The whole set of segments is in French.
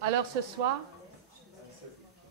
Alors ce soir,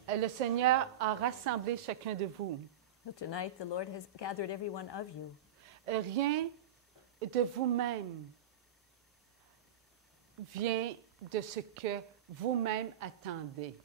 le Seigneur a rassemblé chacun de vous. So tonight, the Lord has gathered every one of you. Rien de vous-même vient de ce que vous-même attendez.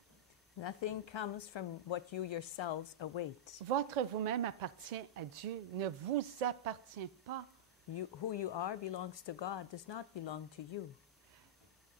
Nothing comes from what you yourselves await. Votre vous-même appartient à Dieu, ne vous appartient pas. Who you are belongs to God, does not belong to you.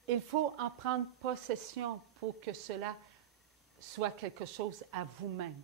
Il faut en prendre possession pour que cela soit quelque chose à vous-même.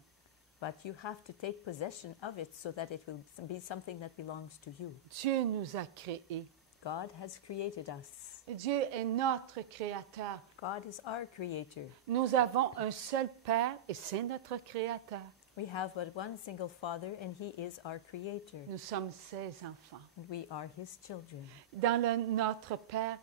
But you have to take possession of it so that it will be something that belongs to you. Dieu nous a créés. God has created us. Dieu est notre créateur. God is our creator. Nous avons un seul Père et c'est notre créateur. We have but one single Father and He is our creator. Nous sommes ses enfants. And we are His children. Dans notre Père,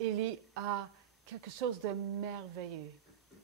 il y a quelque chose de merveilleux.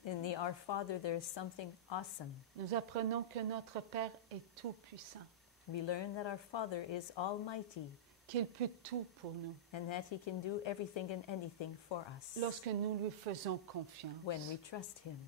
In the Our Father there is something awesome. Nous apprenons que notre Père est tout-puissant, We learn that our Father is almighty qu'il peut tout pour nous and that He can do everything and anything for us lorsque nous lui faisons confiance, when we trust Him.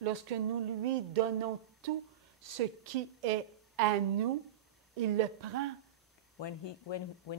lorsque nous lui donnons tout ce qui est à nous, il le prend. When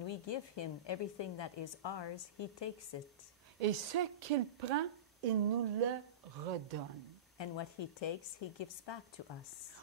we give Him everything that is ours, He takes it. Et ce qu'il prend, il nous le redonne. And what He takes, He gives back to us.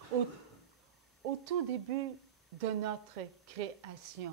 Au tout début de notre création,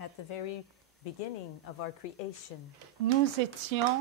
At the very beginning of our creation, nous étions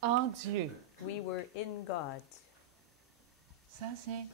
en Dieu. we were in God. Ça, c'est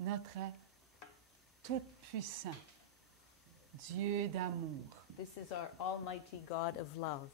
notre tout-puissant Dieu d'amour. This is our almighty God of love.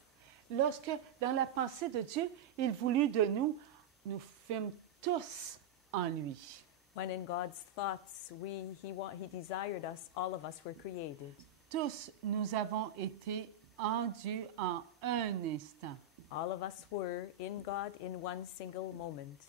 Lorsque, dans la pensée de Dieu, il voulut de nous, nous fûmes tous en lui. When in God's thoughts, He desired us, all of us were created. Tous, nous avons été en Dieu en un instant. All of us were in God in one single moment.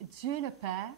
Dieu le Père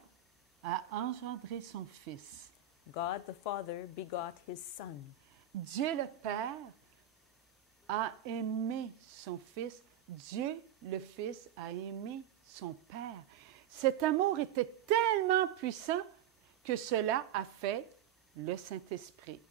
a engendré son Fils. God the Father begot His Son. Dieu le Père a aimé son Fils. Dieu le Fils a aimé son Père. Cet amour était tellement puissant que cela a fait le Saint-Esprit.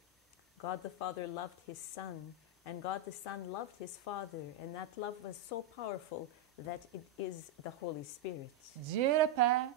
God the Father loved His Son, and God the Son loved His Father, and that love was so powerful that it is the Holy Spirit. Dieu le Père,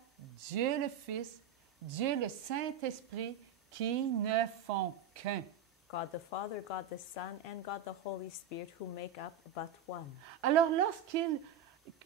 Dieu le Fils, Dieu le Saint-Esprit qui ne font qu'un. God the Father, God the Son, and God the Holy Spirit who make up but one. Alors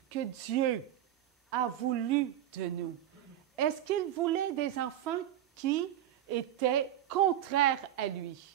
que Dieu a voulu de nous, est-ce qu'il voulait des enfants qui étaient contraires à lui?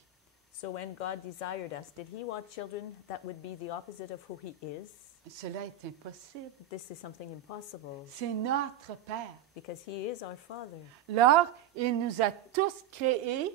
So when God desired us, did He want children that would be the opposite of who He is? Cela est impossible. This is something impossible C'est notre Père. because He is our Father. Alors, il nous a tous créés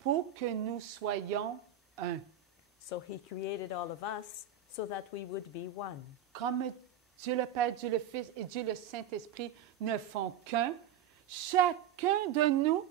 pour que nous soyons un. So He created all of us so that we would be one. Comme Dieu le Père, Dieu le Fils et Dieu le Saint-Esprit ne font qu'un, chacun de nous,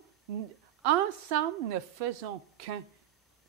ensemble, ne faisons qu'un.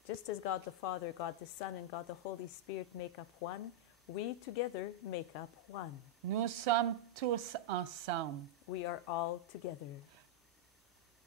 Just as God the Father, God the Son, and God the Holy Spirit make up one, we together make up one. Nous sommes tous ensemble. We are all together.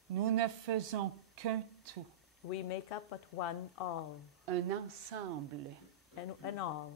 Nous ne faisons qu'un tout, We make up but one all, un ensemble. and all.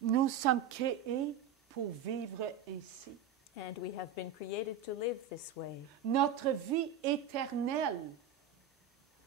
Nous sommes créés pour vivre ainsi. And we have been created to live this way. Notre vie éternelle,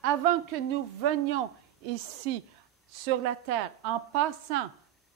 avant que nous venions ici sur la terre, en passant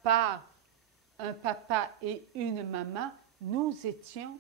par un papa et une maman, nous étions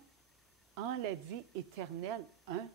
en la vie éternelle un.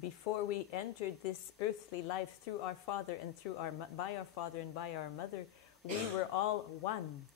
Before we entered this earthly life through our father and by our father and by our mother, we were all one.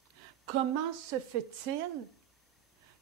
Comment se fait-il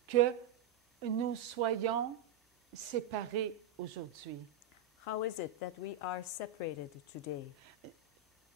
que nous soyons séparés aujourd'hui? How is it that we are separated today?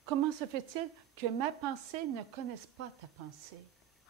Comment se fait-il que ma pensée ne connaisse pas ta pensée?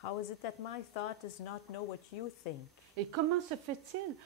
How is it that my thought does not know what you think? Et comment se fait-il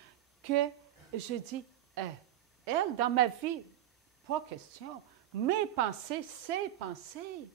que je dis, elle, dans ma vie, pas question, mes pensées, ses pensées.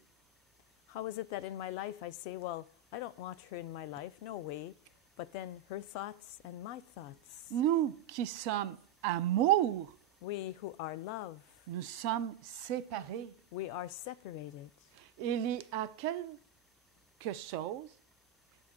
How is it that in my life I say, well, I don't want her in my life, no way. But then her thoughts and my thoughts. Nous qui sommes amour, We who are love, nous sommes séparés. we are separated. Il y a quelque chose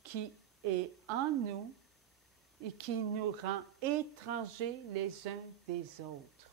qui est en nous et qui nous rend étrangers les uns des autres.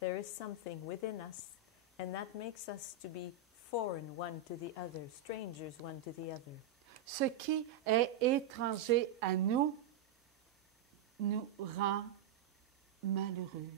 There is something within us, and that makes us to be foreign one to the other, strangers one to the other. Ce qui est étranger à nous nous rend malheureux.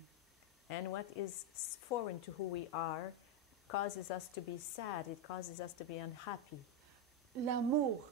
And what is foreign to who we are causes us to be sad, it causes us to be unhappy. L'amour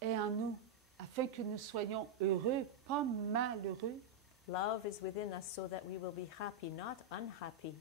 est en nous afin que nous soyons heureux, pas malheureux. Love is within us so that we will be happy, not unhappy.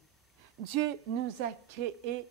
Dieu nous a créés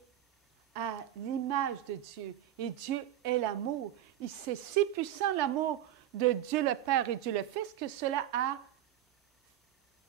à l'image de Dieu et Dieu est l'amour. Et c'est si puissant l'amour de Dieu le Père et Dieu le Fils que cela a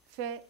fait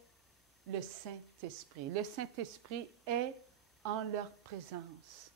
le Saint-Esprit. Le Saint-Esprit est en leur présence.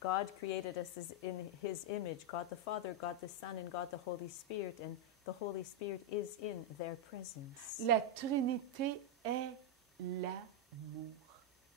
God created us in His image, God the Father, God the Son, and God the Holy Spirit, and the Holy Spirit is in their presence. La Trinité est l'amour.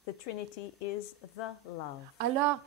The Trinity is the love. Alors,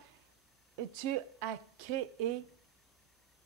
Dieu a créé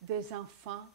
des enfants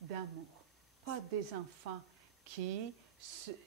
d'amour, pas des enfants qui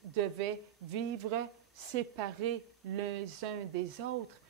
devaient vivre séparés les uns des autres.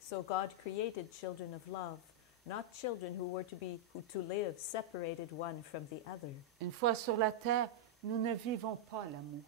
So God created children of love, not children who were to live separated one from the other. Une fois sur la terre, nous ne vivons pas l'amour.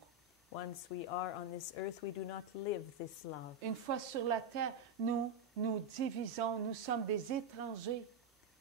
Once we are on this earth, we do not live this love. Une fois sur la terre, nous nous divisons, nous sommes des étrangers.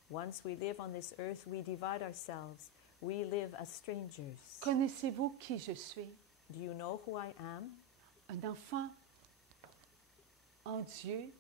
Once we live on this earth, we divide ourselves. We live as strangers. Connaissez-vous qui je suis? Do you know who I am? Un enfant en Dieu,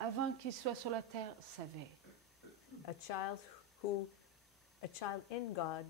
avant qu'il soit sur la terre, savait. A child in God,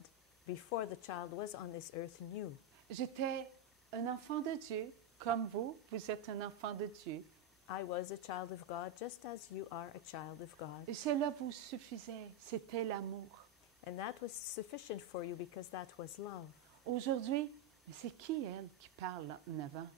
before the child was on this earth, knew. J'étais un enfant de Dieu, comme vous, vous êtes un enfant de Dieu. I was a child of God, just as you are a child of God. Et cela vous suffisait, c'était l'amour. And that was sufficient for you because that was love. Aujourd'hui, mais c'est qui elle qui parle en avant?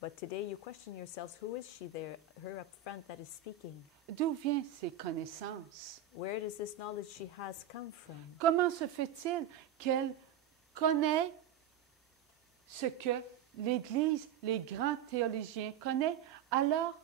But today you question yourselves, who is she there, her up front that is speaking? D'où viennent ces connaissances? Where does this knowledge she has come from? Comment se fait-il qu'elle connaît ce que l'Église, les grands théologiens connaissent, alors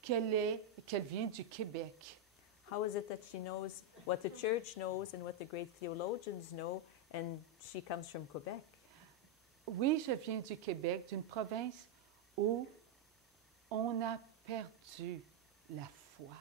qu'elle vient du Québec? How is it that she knows what the church knows and what the great theologians know, and she comes from Quebec? Oui, je viens du Québec, d'une province où on a perdu la foi.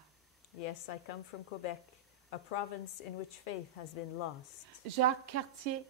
Yes, I come from Quebec, a province in which faith has been lost. Jacques Cartier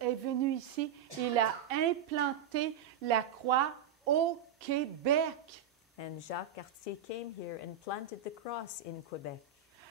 est venu ici, il a implanté la croix au Québec. And Jacques Cartier came here and planted the cross in Quebec.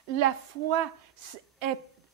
La foi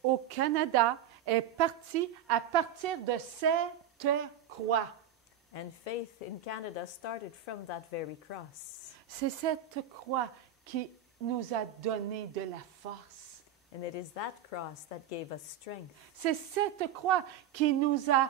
au Canada est partie à partir de cette croix. And faith in Canada started from that very cross. C'est cette croix qui nous a donné de la force. And it is that cross that gave us strength. C'est cette croix qui nous a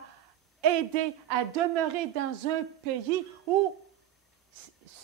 aidés à demeurer dans un pays où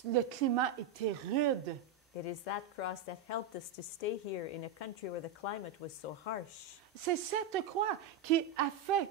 le climat était rude. It is that cross that helped us to stay here in a country where the climate was so harsh. C'est cette croix qui a fait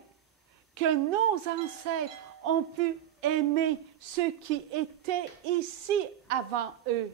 que nos ancêtres ont pu aimer ceux qui étaient ici avant eux.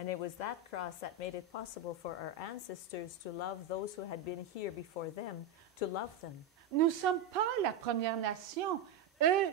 And it was that cross that made it possible for our ancestors to love those who had been here before them, to love them. Nous ne sommes pas la Première Nation. Eux,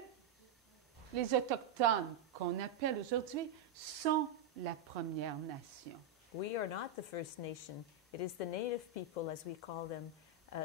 les Autochtones, qu'on appelle aujourd'hui, sont la Première Nation. We are not the First Nation. It is the native people, as we call them,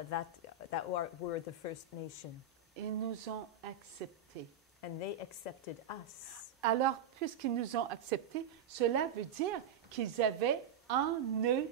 that were the First Nation. Ils nous ont acceptés. And they accepted us. Alors, puisqu'ils nous ont acceptés, cela veut dire qu'ils avaient en eux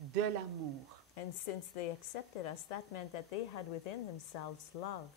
de l'amour. And since they accepted us, that meant that they had within themselves love.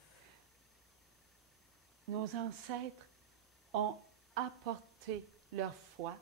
Nos ancêtres ont apporté leur foi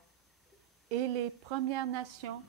et les Premières Nations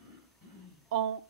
ont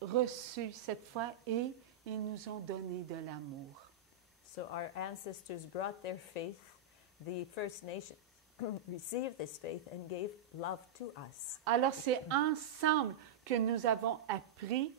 reçu cette foi et ils nous ont donné de l'amour. So our ancestors brought their faith. The First Nations received this faith and gave love to us. Alors c'est ensemble que nous avons appris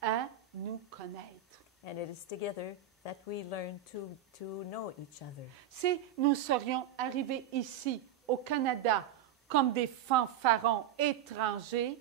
à nous connaître. And it is together that we learn to know each other. Si nous serions arrivés ici, au Canada, comme des fanfarons étrangers,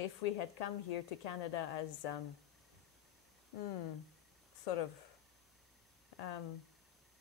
If we had come here to Canada as sort of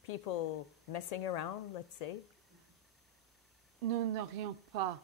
people messing around, let's say, nous n'aurions pas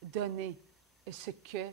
donné ce que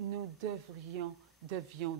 nous devions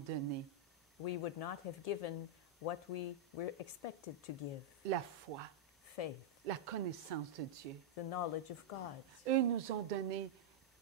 donner, we would not have given what we were expected to give: la foi, faith, la connaissance de Dieu. the knowledge of God. Eux nous ont donné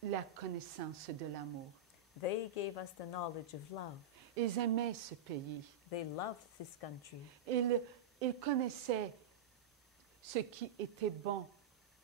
la connaissance de l'amour. They gave us the knowledge of love. Ils aimaient ce pays. They loved this country. Ils connaissaient ce qui était bon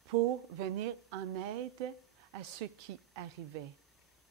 pour venir en aide à ceux qui arrivaient.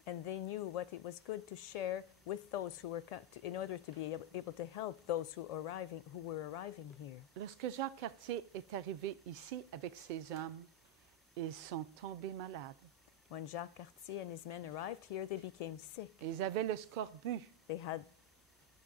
And they knew what it was good to share with those who were, in order to be able to help those who were arriving here. Lorsque Jacques Cartier est arrivé ici avec ses hommes, ils sont tombés malades. When Jacques Cartier and his men arrived here, they became sick. Ils avaient le scorbut. They had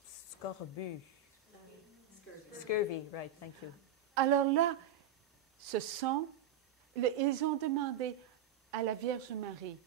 scorbut. Scurvy, right, thank you. Alors là, ils ont demandé à la Vierge Marie,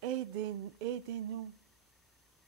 aidez-nous.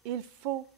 Il faut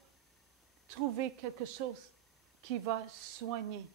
trouver quelque chose qui va soigner.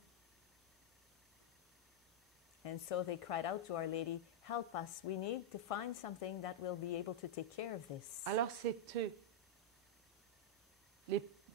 And so they cried out to Our Lady, help us. We need to find something that will be able to take care of this. Alors c'est eux,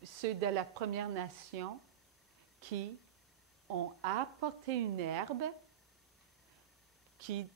ceux de la Première Nation, qui ont apporté une herbe qui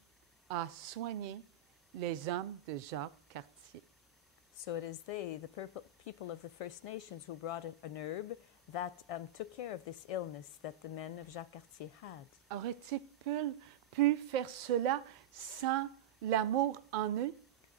a soigné les hommes de Jacques Cartier. So it is they, the people of the First Nations, who brought an herb that took care of this illness that the men of Jacques Cartier had. Auraient-ils pu faire cela sans l'amour en eux?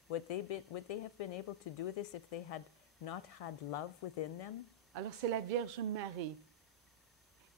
Would they have been able to do this if they had not had love within them? Alors c'est la Vierge Marie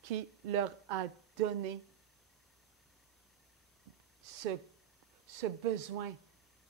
qui leur a donné ce besoin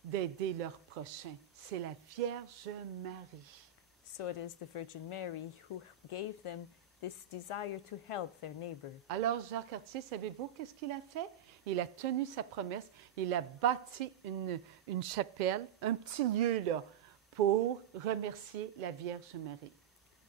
d'aider leur prochain. C'est la Vierge Marie. So it is the Virgin Mary who gave them this desire to help their neighbor. Alors Jacques Cartier, savez-vous qu'est-ce qu'il a fait? Il a tenu sa promesse, il a bâti une chapelle, un petit lieu là, pour remercier la Vierge Marie.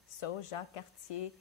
So Jacques Cartier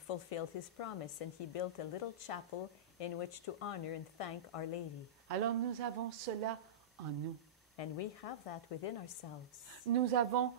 fulfilled his promise, and he built a little chapel in which to honor and thank Our Lady. Alors nous avons cela en nous. And we have that within ourselves. Nous avons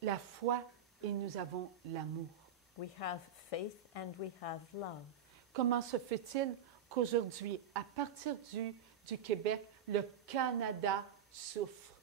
la foi et nous avons l'amour. We have faith and we have love. Comment se fait-il qu'aujourd'hui, à partir du Québec, le Canada souffre?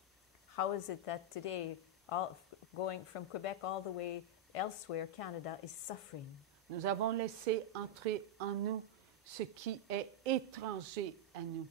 How is it that today, going from Quebec all the way elsewhere, Canada is suffering? Nous avons laissé entrer en nous ce qui est étranger à nous.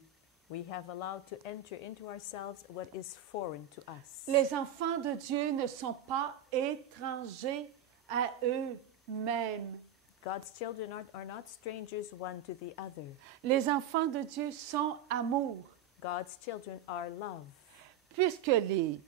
We have allowed to enter into ourselves what is foreign to us. Les enfants de Dieu ne sont pas étrangers à eux-mêmes. God's children are not strangers one to the other. Les enfants de Dieu sont amour. God's children are love. Puisque les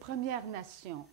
Premières Nations,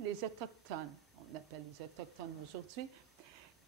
les Autochtones, on appelle les Autochtones aujourd'hui,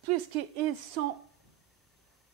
puisqu'ils sont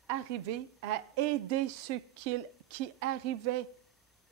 arrivés à aider ceux qui arrivaient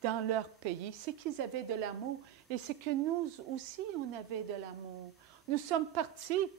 dans leur pays, c'est qu'ils avaient de l'amour et c'est que nous aussi, on avait de l'amour. Nous sommes partis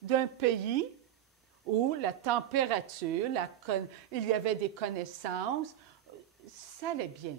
d'un pays où la température, il y avait des connaissances, ça allait bien.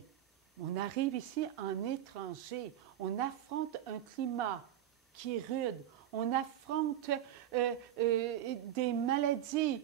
On arrive ici en étranger, on affronte un climat qui est rude, on affronte des maladies,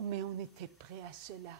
mais on était prêt à cela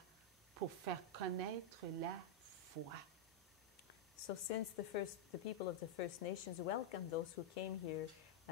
pour faire connaître la foi. So since the people of the First Nations welcomed those who came here,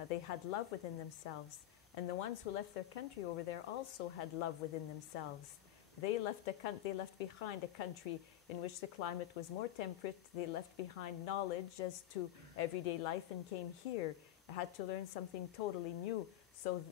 they had love within themselves. And the ones who left their country over there also had love within themselves. They left behind a country in which the climate was more temperate. They left behind knowledge as to everyday life and came here. I had to learn something totally new. So,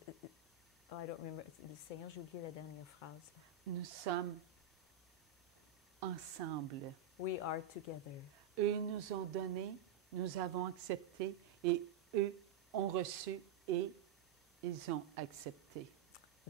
I don't remember. Seigneur, j'ai oublié la dernière phrase. Nous sommes ensemble. We are together. Eux nous ont donné, nous avons accepté, et eux ont reçu et ils ont accepté.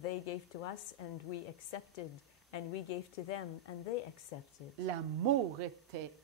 They gave to us and we accepted, and we gave to them and they accepted. L'amour était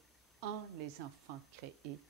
en les enfants créés.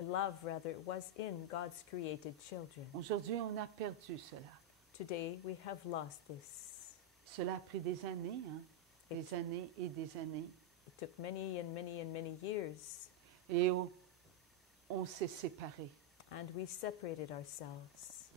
Love was in God's created children. Aujourd'hui, on a perdu cela. Today we have lost this. Cela a pris des années, hein? Des années et des années. It took many and many and many years. Et on s'est séparés. And we separated ourselves.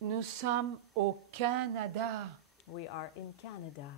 Nous sommes au Canada. We are in Canada.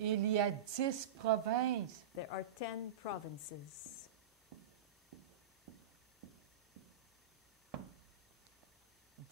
Il y a 10 provinces. There are 10 provinces.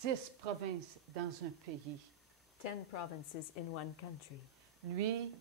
10 provinces dans un pays. 10 provinces in one country. Lui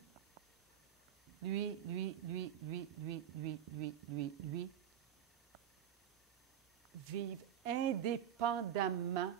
vivent indépendamment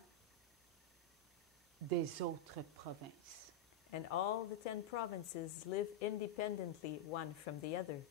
des autres provinces. And all the 10 provinces live independently one from the other.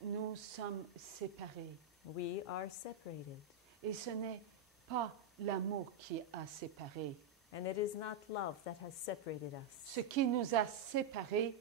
Nous sommes séparés. We are separated. Et ce n'est pas l'amour qui a séparé. And it is not love that has separated us. Ce qui nous a séparés,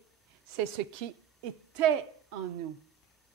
c'est ce qui était en nous.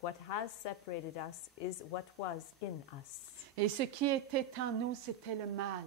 What has separated us is what was in us. Et ce qui était en nous, c'était le mal.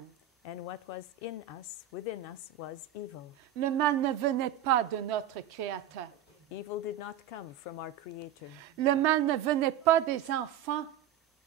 And what was in us, within us, was evil. Le mal ne venait pas de notre Créateur. Evil did not come from our Creator. Le mal ne venait pas des enfants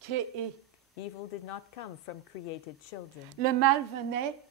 créés. Evil did not come from created children. Le mal venait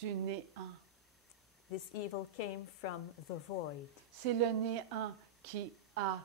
du néant. This evil came from the void. C'est le néant qui a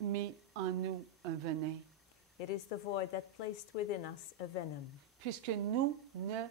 mis en nous un venin. It is the void that placed within us a venom. Puisque nous ne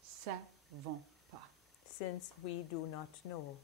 savons pas. Since we do not know.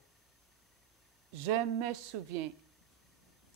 Je me souviens,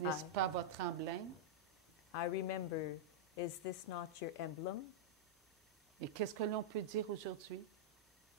n'est-ce pas votre emblème? I remember, is this not your emblem? Et qu'est-ce que l'on peut dire aujourd'hui?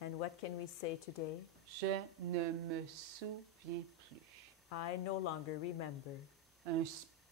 And what can we say today? Je ne me souviens plus. I no longer remember. Un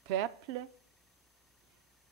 peuple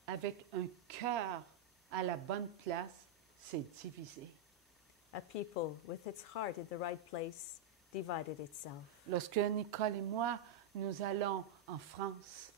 avec un cœur à la bonne place s'est divisé. A people with its heart in the right place divided itself. Lorsque Nicole et moi, nous allons en France,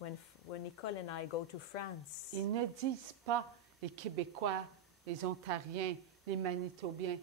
When Nicole and I go to France, ils ne disent pas les Québécois, les Ontariens, les Manitobiens.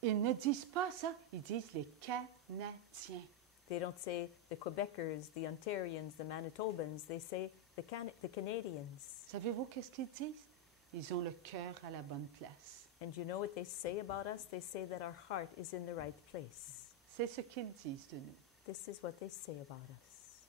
Ils ne disent pas ça, ils disent les Canadiens. they don't say the Quebecers, the Ontarians, the Manitobans, they say the Canadians. Savez-vous qu'est-ce qu'ils disent? Ils ont le cœur à la bonne place. And you know what they say about us? They say that our heart is in the right place. C'est ce qu'ils disent de nous. This is what they say about us.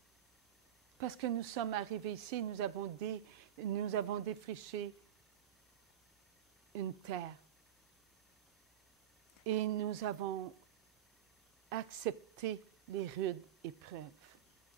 Parce que nous sommes arrivés ici, nous avons défriché une terre. Et nous avons accepté les rudes épreuves.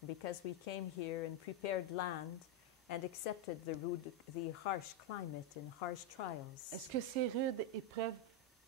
Because we came here and prepared land and accepted the harsh climate and harsh trials. Est-ce que ces rudes épreuves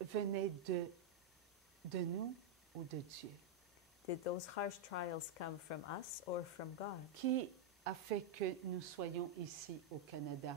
venaient de nous ou de Dieu? Did those harsh trials come from us or from God? Qui a fait que nous soyons ici au Canada?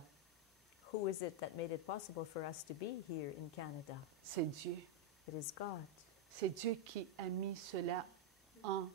Who is it that made it possible for us to be here in Canada? C'est Dieu. It is God. C'est Dieu qui a mis cela en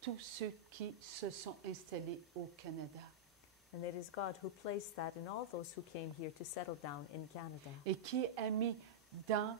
tous ceux qui se sont installés au Canada. And it is God who placed that in all those who came here to settle down in Canada. Et qui a mis dans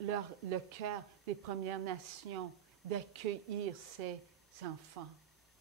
le cœur des Premières Nations d'accueillir ses enfants.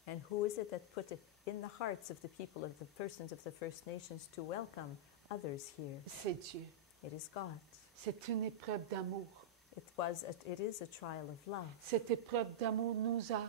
And who is it that put it in the hearts of the people, of the persons of the First Nations, to welcome others here? C'est Dieu. It is God. C'est une épreuve d'amour. It is a trial of love. Cette épreuve d'amour nous a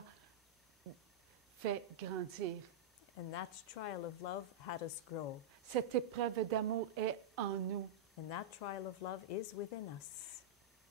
fait grandir. And that trial of love had us grow. Cette épreuve d'amour est en nous. And that trial of love is within us.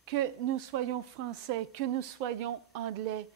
que nous soyons français, que nous soyons anglais,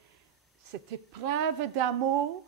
cette épreuve d'amour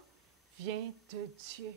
vient de Dieu.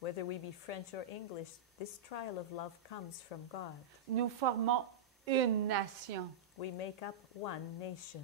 Whether we be French or English, this trial of love comes from God. Nous formons une nation. We make up one nation.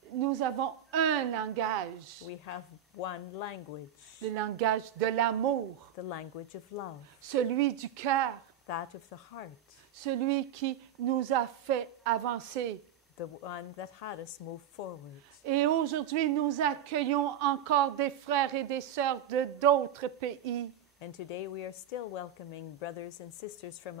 Nous avons un langage, We have one language, le langage de l'amour, the language of love, celui du cœur, that of the heart, celui qui nous a fait avancer. the one that had us move forward. Et aujourd'hui, nous accueillons encore des frères et des sœurs de d'autres pays. And today we are still welcoming brothers and sisters from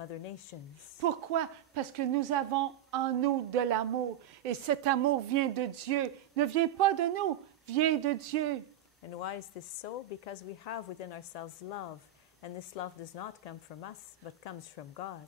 other nations. Pourquoi? Parce que nous avons en nous de l'amour. Et cet amour vient de Dieu. Ne vient pas de nous, vient de Dieu. And why is this so? Because we have within ourselves love, and this love does not come from us, but comes from God.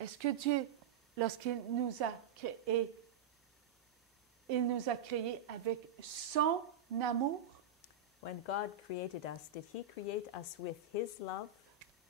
Est-ce que Dieu, lorsqu'il nous a créés, il nous a créés avec son amour? When God created us, did He create us with His love?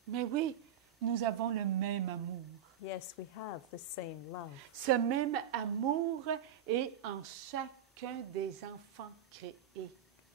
Mais oui, nous avons le même amour. Yes, we have the same love. Ce même amour est en chacun des enfants créés.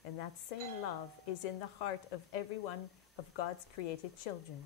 And that same love is in the heart of every one of God's created children.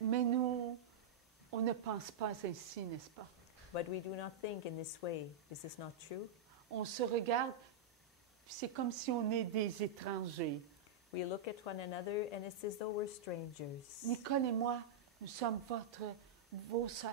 Mais nous, on ne pense pas ainsi, n'est-ce pas? But we do not think in this way. Is this not true? On se regarde, c'est comme si on est des étrangers. We look at one another and it's as though we're strangers. Nicole et moi, nous sommes vos sœurs.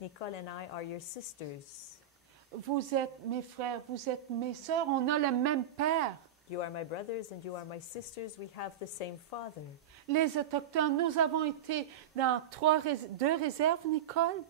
Nicole and I are your sisters. Vous êtes mes frères, vous êtes mes sœurs. On a le même père. You are my brothers and you are my sisters. We have the same Father. Les Autochtones, nous avons été dans deux réserves, Nicole.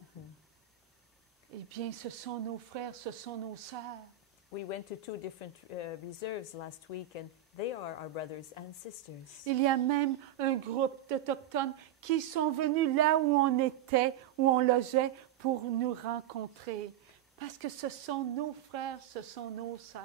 Eh bien, ce sont nos frères, ce sont nos sœurs. We went to 2 different reserves last week and they are our brothers and sisters. Il y a même un groupe d'Autochtones qui sont venus là où on était, où on logeait, pour nous rencontrer. Parce que ce sont nos frères, ce sont nos sœurs.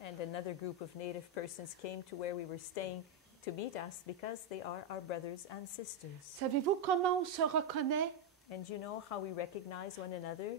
And another group of Native persons came to where we were staying to meet us because they are our brothers and sisters. Savez-vous comment on se reconnaît? And you know how we recognize one another?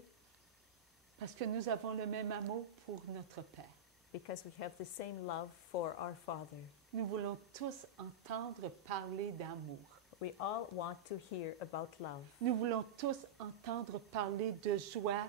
Parce que nous avons le même amour pour notre Père. Because we have the same love for our Father. Nous voulons tous entendre parler d'amour. We all want to hear about love. Nous voulons tous entendre parler de joie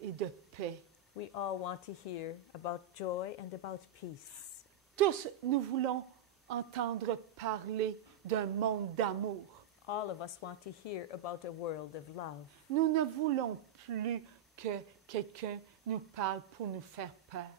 et de paix. We all want to hear about joy and about peace. Tous, nous voulons entendre parler d'un monde d'amour. All of us want to hear about a world of love. Nous ne voulons plus que quelqu'un nous parle pour nous faire peur.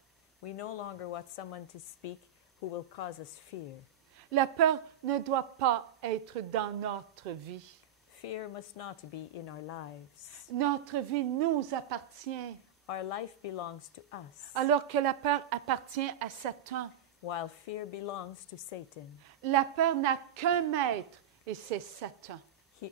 We no longer want someone to speak who will cause us fear. La peur ne doit pas être dans notre vie. Fear must not be in our lives. Notre vie nous appartient, Our life belongs to us, alors que la peur appartient à Satan. while fear belongs to Satan. La peur n'a qu'un maître et c'est Satan.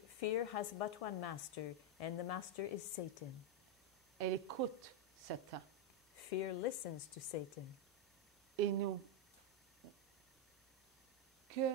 Fear has but one master, and the master is Satan. Elle écoute Satan. Fear listens to Satan. Et nous, que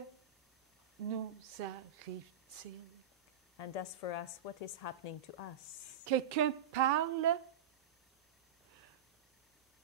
nous arrive-t-il? And as for us, what is happening to us? Quelqu'un parle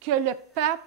que le pape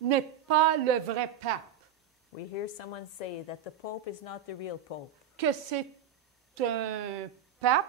n'est pas le vrai pape, We hear someone say that the Pope is not the real Pope, que c'est un pape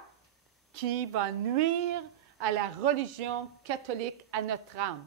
qui va nuire à la religion catholique, à notre âme.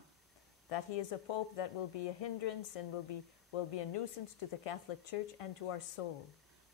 that he is a Pope that will be a hindrance and will be a nuisance to the Catholic Church and to our soul.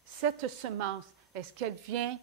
Cette semence, est-ce qu'elle vient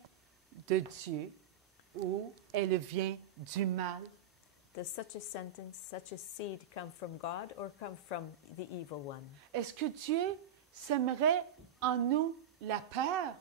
de Dieu ou elle vient du mal? Does such a sentence, such a seed come from God or come from the evil one? Est-ce que Dieu sèmerait en nous la peur?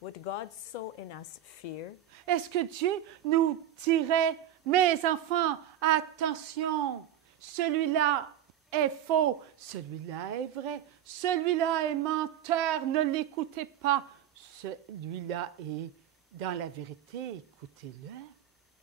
Would God sow in us fear? Est-ce que Dieu nous dirait, mes enfants, attention, celui-là est faux, celui-là est vrai, celui-là est menteur, ne l'écoutez pas, celui-là est dans la vérité, écoutez-le.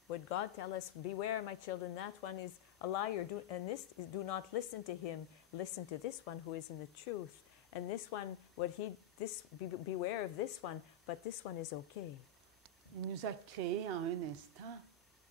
Would God tell us, beware, my children, that one is a liar, do not listen to him, listen to this one who is in the truth. And this one, beware of this one, but this one is okay. Il nous a créés en un instant.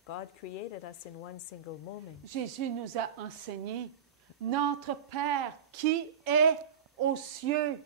God created us in one single moment. Jésus nous a enseigné, notre Père qui est aux cieux.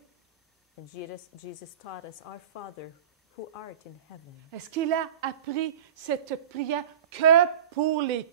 And Jesus taught us, Our Father, who art in heaven. Est-ce qu'il a appris cette prière que pour les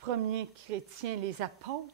premiers chrétiens, les apôtres?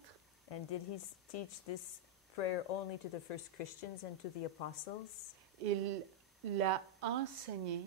And did he teach this prayer only to the first Christians and to the apostles? Il l'a enseigné,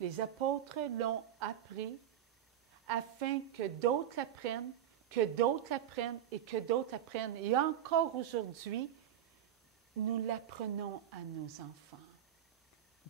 les apôtres l'ont appris afin que d'autres l'apprennent, que d'autres l'apprennent et que d'autres l'apprennent. Et encore aujourd'hui, nous l'apprenons à nos enfants.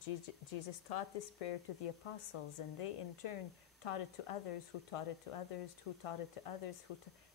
Jesus taught this prayer to the apostles, and they in turn taught it to others, who taught it to others, who taught it to others,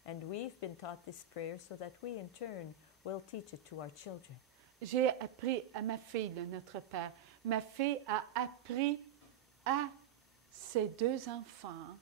and we've been taught this prayer so that we in turn will teach it to our children. J'ai appris à ma fille le Notre Père. Ma fille a appris à ses deux enfants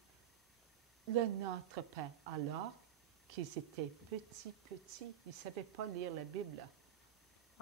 le Notre Père, alors qu'ils étaient petits. Ils ne savaient pas lire la Bible.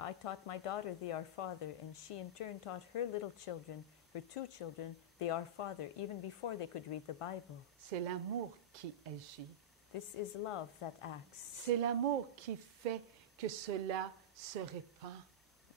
I taught my daughter the Our Father, and she in turn taught her little children, her two children, the Our Father, even before they could read the Bible. C'est l'amour qui agit. This is love that acts. C'est l'amour qui fait que cela se répand.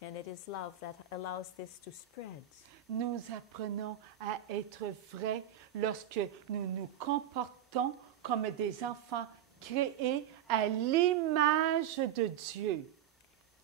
And it is love that allows this to spread. Nous apprenons à être vrais lorsque nous nous comportons comme des enfants créés à l'image de Dieu.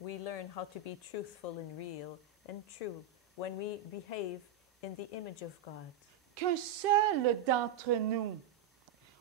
We learn how to be truthful and real and true when we behave in the image of God. Qu'un seul d'entre nous,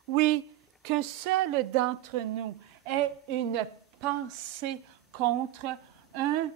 oui, qu'un seul d'entre nous ait une pensée contre un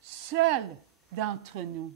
seul d'entre nous.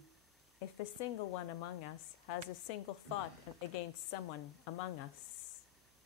If a single one among us has a single thought against someone among us,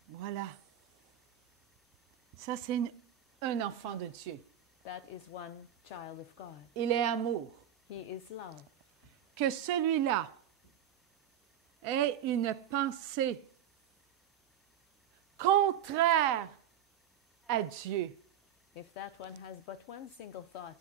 Voilà. Ça, c'est un enfant de Dieu. that is one child of God. Il est amour. He is love. Que celui-là ait une pensée contraire à Dieu. If that one has but one single thought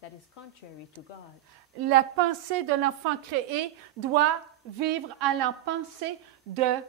that is contrary to God, La pensée de l'enfant créé doit vivre à la pensée de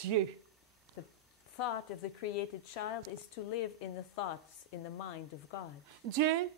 Dieu. the thought of the created child is to live in the thoughts, in the mind of God. Dieu,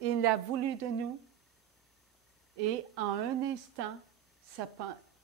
il a voulu de nous et en un instant,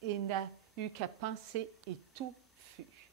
il n'a eu qu'à penser et tout fut.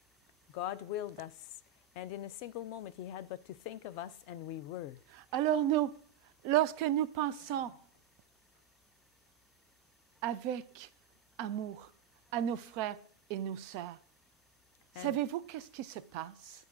God willed us, and in a single moment he had but to think of us, and we were. Alors nous, lorsque nous pensons avec amour à nos frères et nos sœurs, savez-vous qu'est-ce qui se passe?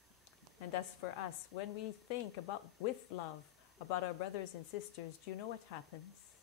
And as for us, when we think with love about our brothers and sisters, do you know what happens?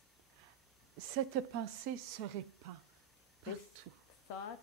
Cette pensée se répand This partout. thought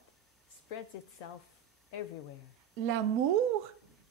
spreads itself everywhere L'amour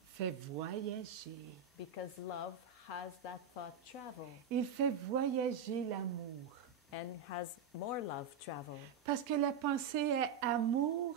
fait voyager. because love has that thought travel Il fait voyager l'amour. and has more love travel. Parce que la pensée est amour,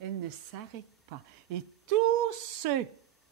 elle ne s'arrête pas. Et tous ceux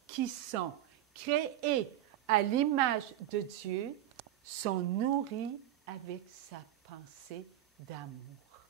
qui sont créés à l'image de Dieu sont nourris avec sa pensée d'amour.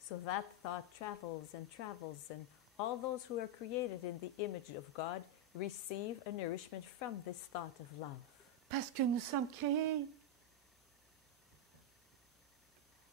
So that thought travels, and all those who are created in the image of God receive a nourishment from this thought of love. Parce que nous sommes créés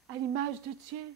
à l'image de Dieu.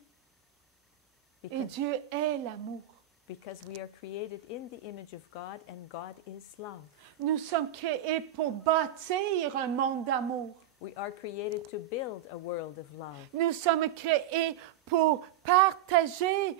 Et Because, Dieu est l'amour. because we are created in the image of God, and God is love. Nous sommes créés pour bâtir un monde d'amour. We are created to build a world of love. Nous sommes créés pour partager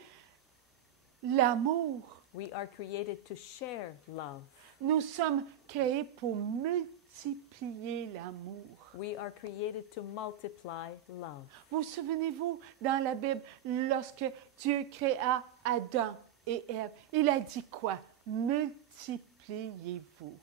l'amour. We are created to share love. Nous sommes créés pour multiplier l'amour. We are created to multiply love. Vous souvenez-vous, dans la Bible, lorsque Dieu créa Adam et Ève, il a dit quoi? Multipliez-vous.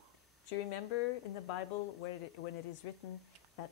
Do you remember in the Bible when it is written that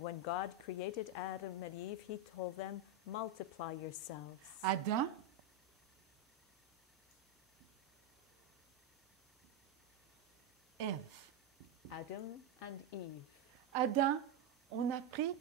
when God created Adam and Eve, he told them, multiply yourselves. Adam, Ève. Adam and Eve. Adam, on a pris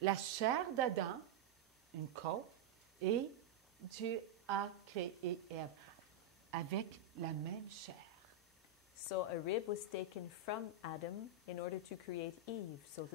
la chair d'Adam, une côte, et Dieu a créé Ève avec la même chair. So a rib was taken from Adam in order to create Eve. So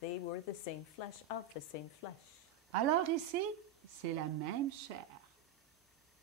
they were the same flesh, of the same flesh. Alors ici, c'est la même chair.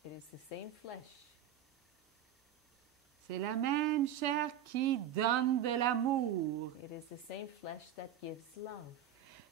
It is the same flesh. C'est la même chair qui donne de l'amour. It is the same flesh that gives love.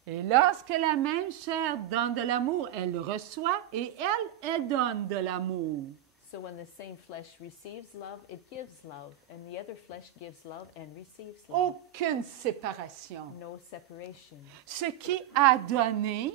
Et lorsque la même chair donne de l'amour, elle reçoit et elle donne de l'amour. So when the same flesh receives love, it gives love, and the other flesh gives love and receives love. Aucune séparation. No separation. Ce qui a donné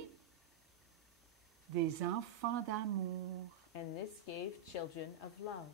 des enfants d'amour. And this gave children of love.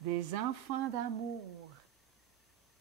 Des enfants d'amour.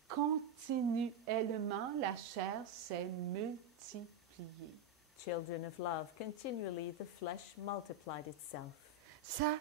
Continuellement, la chair s'est multipliée. Children of love. Continually the flesh multiplied itself. Ça,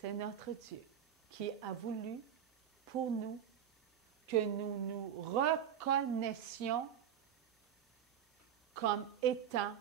c'est notre Dieu qui a voulu pour nous que nous nous reconnaissions comme étant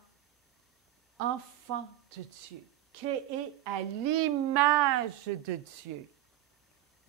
enfants de Dieu, créés à l'image de Dieu.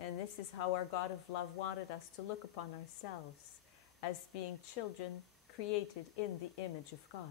And this is how our God of love wanted us to look upon ourselves, as being children created in the image of God.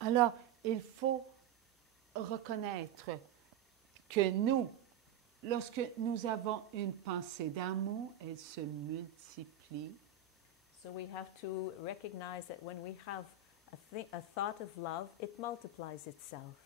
Alors, il faut reconnaître que nous, lorsque nous avons une pensée d'amour, elle se multiplie. So we have to recognize that when we have a thought of love, it multiplies itself.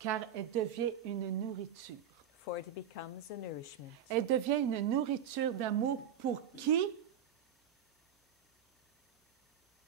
Car elle devient une nourriture. For it becomes a nourishment. Elle devient une nourriture d'amour pour qui?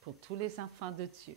Pour tous les enfants de Dieu.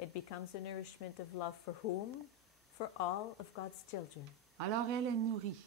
It becomes a nourishment of love for whom? For all of God's children. Alors elle nourrit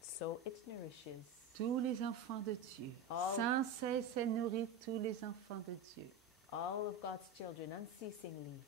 So it nourishes tous les enfants de Dieu. All. Sans cesse, elle nourrit tous les enfants de Dieu. all of God's children unceasingly.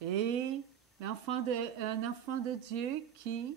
Et un enfant de Dieu qui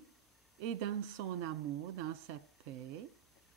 est dans son amour, dans sa paix,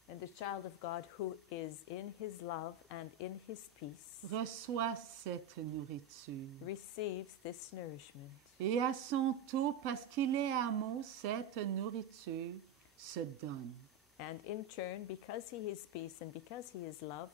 And the child of God who is in his love and in his peace reçoit cette nourriture. receives this nourishment. Et à son tour, parce qu'il est amour, cette nourriture se donne. And in turn, because he is peace and because he is love,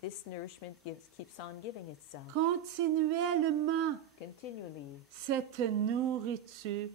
this nourishment keeps on giving itself. Continuellement, Continually, cette nourriture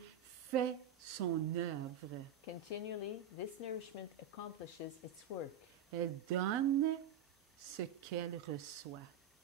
fait son œuvre. continually, this nourishment accomplishes its work. Elle donne ce qu'elle reçoit.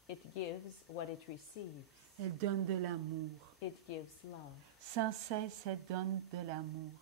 It gives what it receives. Elle donne de l'amour. It gives love. Sans cesse, elle donne de l'amour.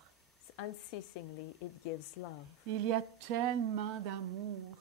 Unceasingly, it gives love. Il y a tellement d'amour.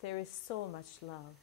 There is so much love.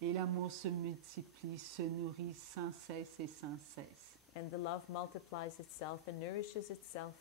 Et l'amour se multiplie, se nourrit sans cesse et sans cesse. And the love multiplies itself and nourishes itself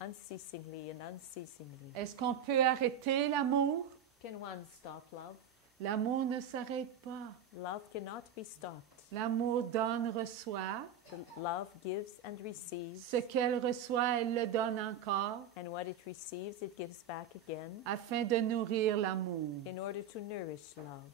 unceasingly and unceasingly. Est-ce qu'on peut arrêter l'amour? Can one stop love? L'amour ne s'arrête pas. Love cannot be stopped. L'amour donne, reçoit. The love gives and receives, Ce qu'elle reçoit, elle le donne encore and what it receives, it gives back again afin de nourrir l'amour. in order to nourish love.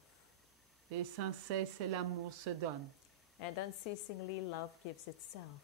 Et sans cesse, l'amour se donne. And unceasingly, love gives itself.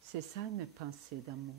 C'est ça une pensée d'amour.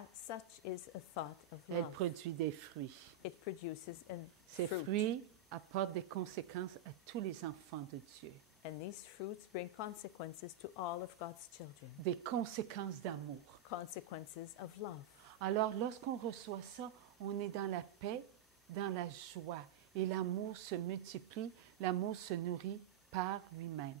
Such is a thought of Elle love. produit des fruits. It produces a Ces fruit. fruits apportent des conséquences à tous les enfants de Dieu. And these fruits bring consequences to all of God's children. Des conséquences d'amour. Consequences of love. Alors, lorsqu'on reçoit ça, on est dans la paix, dans la joie. Et l'amour se multiplie, l'amour se nourrit par lui-même.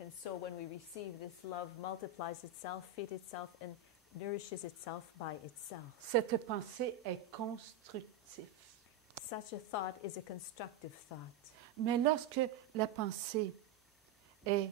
And so when we receive this love, multiplies itself, feeds itself, and nourishes itself by itself. Cette pensée est constructive. Such a thought is a constructive thought. Mais lorsque la pensée est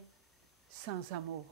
sans amour,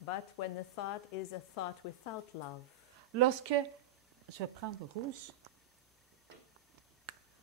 But when the thought is a thought without love, lorsque, je vais prendre rouge,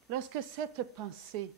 lorsque cette pensée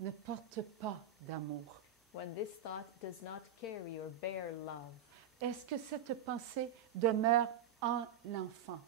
ne porte pas d'amour, when this thought does not carry or bear love, est-ce que cette pensée demeure en l'enfant?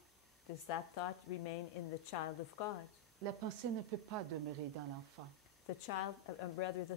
does that thought remain in the child of God? La pensée ne peut pas demeurer dans l'enfant. The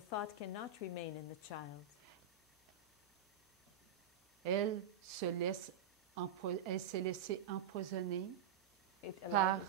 thought cannot remain in the child. elle elle s'est laissée empoisonner It par allowed,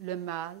le mal.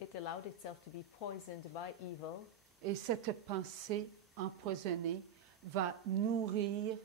it allowed itself to be poisoned by evil, Et cette pensée empoisonnée va nourrir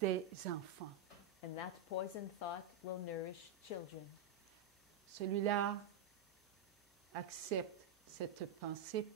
des enfants. and that poisoned thought will nourish children. Celui-là accepte cette pensée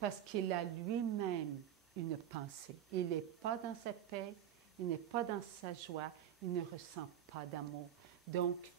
parce qu'il a lui-même une pensée. Il n'est pas dans sa paix, il n'est pas dans sa joie, il ne ressent pas d'amour. Donc,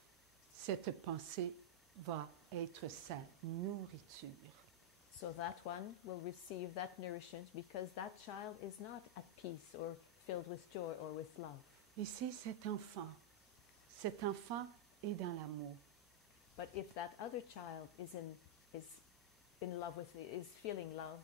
cette pensée va être sa nourriture. So that one will receive that nourishment because that child is not at peace or filled with joy or with love. Ici, cet enfant est dans l'amour. But if that other child is in love with, is feeling love,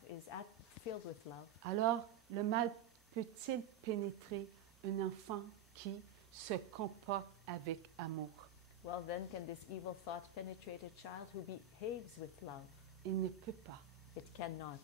filled with love, Alors, le mal peut-il pénétrer un enfant qui se comporte avec amour? well then can this evil thought penetrate a child who behaves with love? Il ne peut pas. It cannot.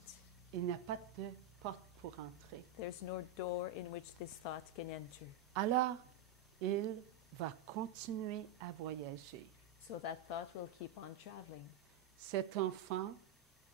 Il n'a pas de porte pour entrer. There's no door in which this thought can enter. Alors, il va continuer à voyager. So that thought will keep on traveling. Cet enfant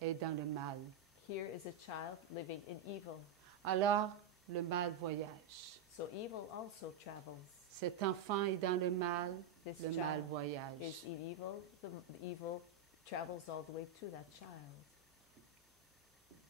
est dans le mal. Here is a child living in evil. Alors, le mal voyage. So evil also travels. Cet enfant est dans le mal, This le mal child voyage. is in evil. The evil travels all the way to that child.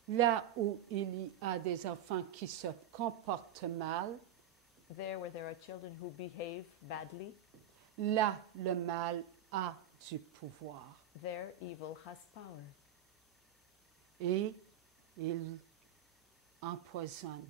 Là où il y a des enfants qui se comportent mal, There where there are children who behave badly, là, le mal a du pouvoir. there evil has power. Et il empoisonne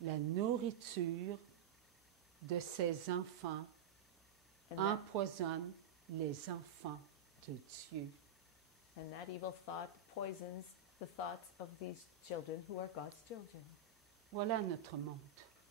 la nourriture de ses enfants, And that, empoisonne les enfants de Dieu. and that evil thought poisons the thoughts of these children who are God's children. Voilà notre monde.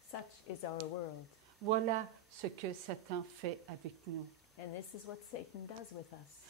Such is our world. Voilà ce que Satan fait avec nous. And this is what Satan does with us.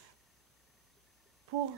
Pour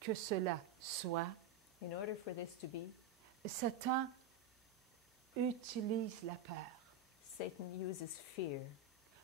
que cela soit, In order for this to be, Satan utilise la peur. Satan uses fear.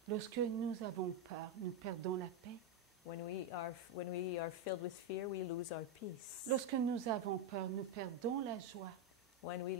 Lorsque nous avons peur, nous perdons la paix. When we are filled with fear, we lose our peace. Lorsque nous avons peur, nous perdons la joie. When we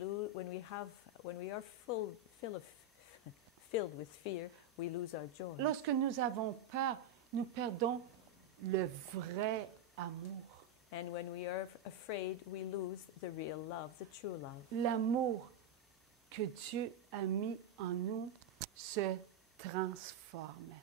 are filled with fear, we lose our joy. Lorsque nous avons peur, nous perdons le vrai amour. And when we are afraid, we lose the real love, the true love. L'amour que Dieu a mis en nous se transforme.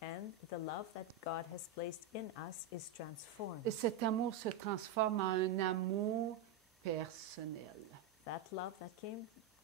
And the love that God has placed in us is transformed. Et cet amour se transforme en un amour personnel. That love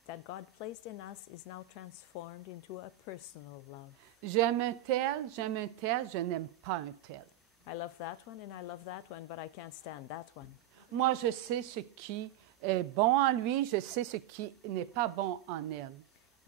that God placed in us is now transformed into a personal love. J'aime un tel, je n'aime pas un tel. I love that one and I love that one, but I can't stand that one. Moi, je sais ce qui est bon en lui, je sais ce qui n'est pas bon en elle.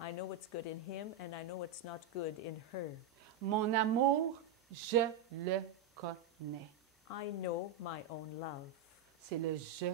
I know what's good in him and I know what's not good in her. Mon amour, je le connais. I know my own love. C'est le je,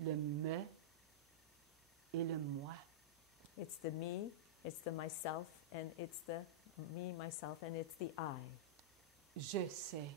le me et le moi. It's the me, it's the myself, and it's the me, myself, and it's the I. Je sais,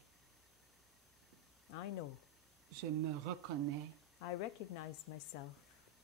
I know. je me reconnais, I recognize myself.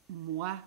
moi,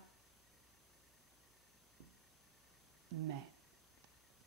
mais.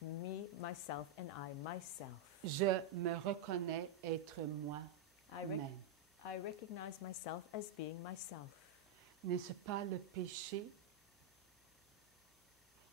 Me, myself, and I, myself. Je me reconnais être moi-même. I recognize myself as being myself. N'est-ce pas le péché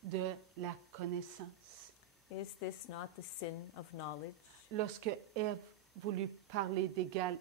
de la connaissance? Is this not the sin of knowledge? Lorsque Ève voulut parler d'égal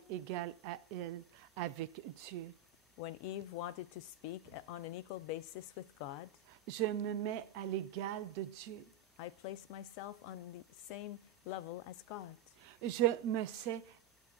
à elle avec Dieu, When Eve wanted to speak on an equal basis with God, je me mets à l'égal de Dieu. I place myself on the same level as God. Je me sais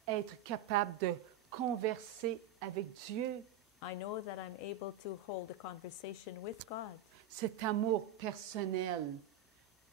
être capable de converser avec Dieu. I know that I'm able to hold a conversation with God. Cet amour personnel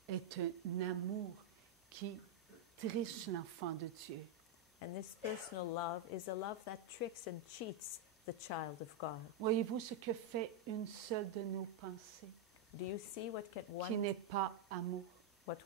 est un amour qui triche l'enfant de Dieu. And this personal love is a love that tricks and cheats the child of God. Voyez-vous ce que fait une seule de nos pensées, Do you see what qui n'est pas amour?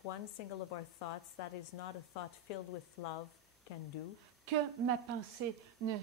one single of our thoughts that is not a thought filled with love can do? Que ma pensée ne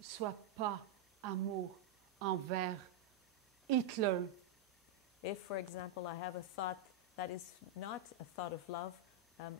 soit pas amour envers Hitler, If, for example, I have a thought that is not a thought of love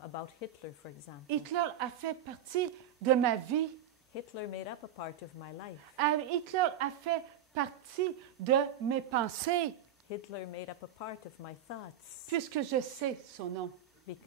about Hitler, for example. Hitler a fait partie de ma vie. Hitler made up a part of my life. Hitler a fait partie de mes pensées, Hitler made up a part of my thoughts, puisque je sais son nom.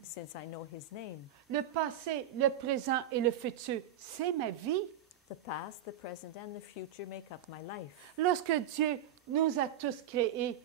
since I know his name. Le passé, le présent et le futur, c'est ma vie. The past, the present, and the future make up my life. Lorsque Dieu nous a tous créés,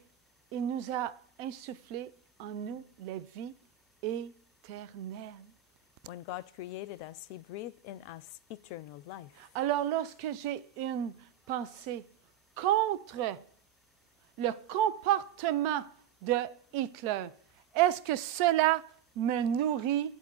il nous a insufflé en nous la vie éternelle. When God created us, He breathed in us eternal life. Alors lorsque j'ai une pensée contre le comportement de Hitler, est-ce que cela me nourrit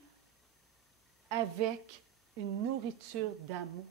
avec une nourriture d'amour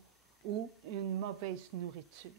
ou une mauvaise nourriture?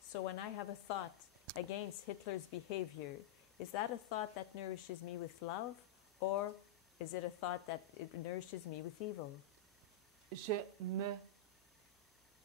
So when I have a thought against Hitler's behavior, is that a thought that nourishes me with love, or is it a thought that it nourishes me with evil? Je me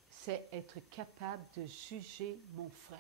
sais être capable de juger mon frère.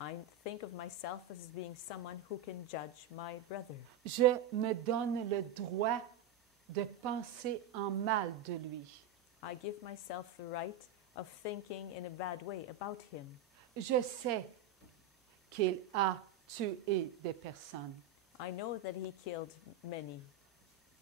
I think of myself as being someone who can judge my brother. Je me donne le droit de penser en mal de lui. I give myself the right of thinking in a bad way about him. Je sais qu'il a tué des personnes. I know that he killed many,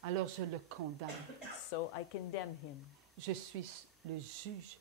Alors je le condamne. so I condemn him. Je suis le juge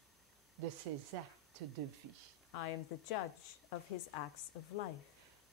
de ses actes de vie. I am the judge of his acts of life.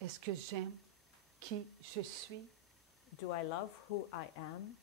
Est-ce que j'aime qui je suis? Do I love who I am?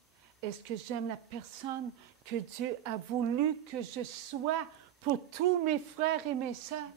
Est-ce que j'aime la personne que Dieu a voulu que je sois pour tous mes frères et mes sœurs?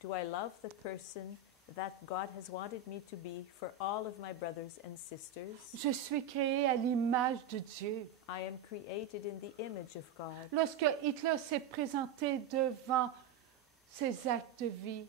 Do I love the person that God has wanted me to be for all of my brothers and sisters? Je suis créée à l'image de Dieu. I am created in the image of God. Lorsque Hitler s'est présenté devant ses actes de vie,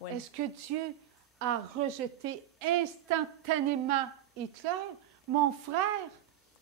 When, est-ce que Dieu a rejeté instantanément Hitler, mon frère?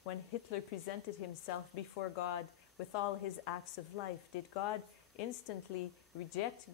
when Hitler presented himself before God with all his acts of life, did God instantly reject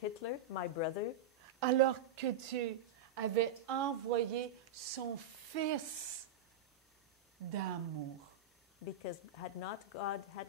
Hitler, my brother? Alors que Dieu avait envoyé son Fils d'amour Because had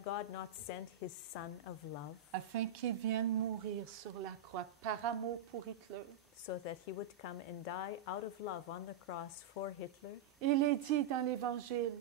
God not sent his son of love afin qu'il vienne mourir sur la croix par amour pour Hitler. so that he would come and die out of love on the cross for Hitler? Il est dit dans l'Évangile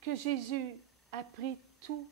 que Jésus a pris tous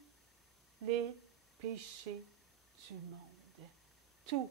les péchés du monde. Tout.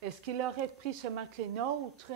Est-ce qu'il aurait pris seulement que les nôtres?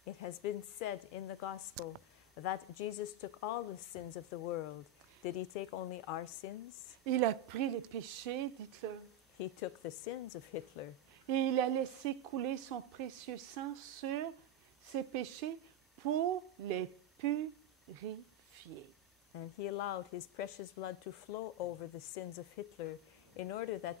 It has been said in the gospel that Jesus took all the sins of the world. Did he take only our sins? Il a pris les péchés d'Hitler He took the sins of Hitler, et il a laissé couler son précieux sang sur ses péchés pour les purifier. and he allowed his precious blood to flow over the sins of Hitler in order that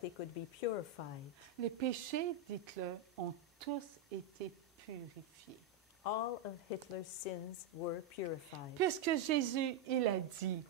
they could be purified. Les péchés d'Hitler ont tous été purifiés. All of Hitler's sins were purified. Puisque Jésus, il a dit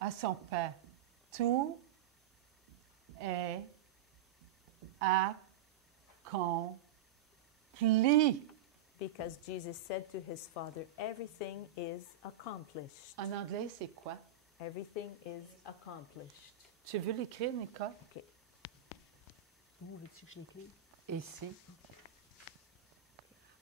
à son Père, tout est accompli. Because Jesus said to his Father, everything is accomplished. En anglais, c'est quoi? Everything is accomplished. Tu veux l'écrire, Nicole? OK. Où veux-tu que je l'écrive? Ici.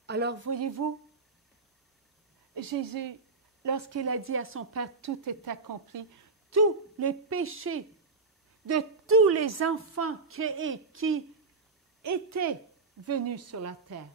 Alors, voyez-vous, Jésus, lorsqu'il a dit à son Père, tout est accompli, tous les péchés de tous les enfants créés qui étaient venus sur la terre,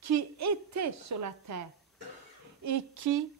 qui étaient sur la terre et qui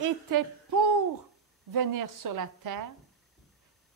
étaient pour venir sur la terre,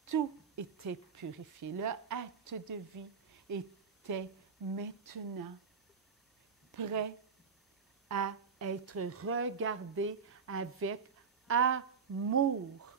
tout était purifié. Leur acte de vie était maintenant prêt à être regardé avec amour.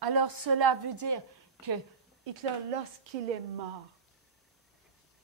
Alors cela veut dire que Hitler, lorsqu'il est mort,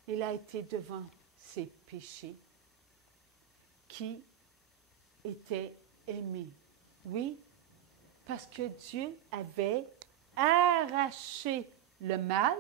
il a été devant ses péchés qui étaient aimés. Oui, parce que Dieu avait arraché le mal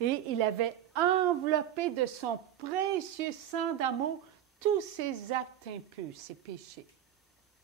et il avait enveloppé de son précieux sang d'amour tous ses actes impurs, ses péchés.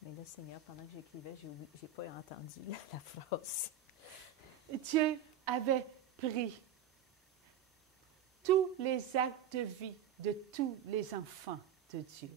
Mais là, Seigneur, pendant que j'écrivais, j'ai pas entendu la phrase. Dieu avait pris tous les actes de vie de tous les enfants de Dieu.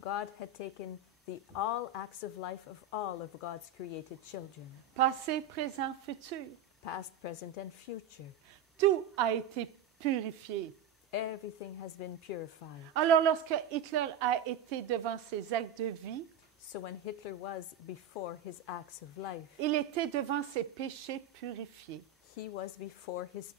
God had taken the all acts of life of all of God's created children, Passé, présent, futur. past, present, and future. Tout a été purifié. Everything has been purified. Alors, lorsque Hitler a été devant ses actes de vie, So when Hitler was before his acts of life, il était devant ses péchés purifiés. he was before his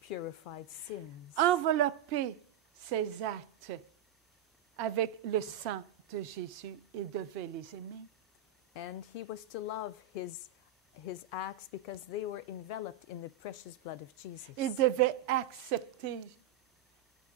purified sins. Envelopper ses actes avec le sang de Jésus, il devait les aimer. And he was to love his acts because they were enveloped in the precious blood of Jesus. Il devait accepter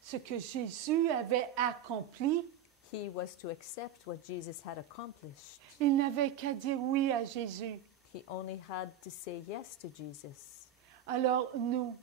ce que Jésus avait accompli. He was to accept what Jesus had accomplished. Il n'avait qu'à dire oui à Jésus. He only had to say yes to Jesus. Alors nous,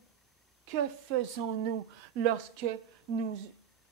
que faisons-nous lorsque nous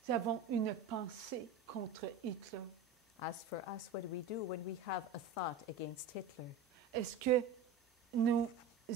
avons une pensée contre Hitler? As for us, what do we do when we have a thought against Hitler? Est-ce que nous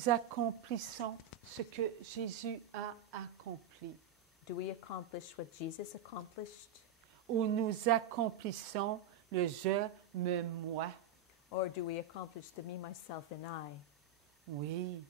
accomplissons ce que Jésus a accompli? Do we accomplish what Jesus accomplished? Ou nous accomplissons le je, me, moi? Or do we accomplish the me, myself, and I? Oui,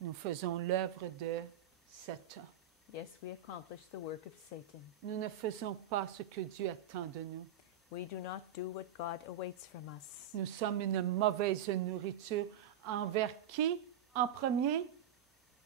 nous faisons l'œuvre de Satan. Yes, we accomplish the work of Satan. Nous ne faisons pas ce que Dieu attend de nous. We do not do what God awaits from us. Nous sommes une mauvaise nourriture envers qui en premier?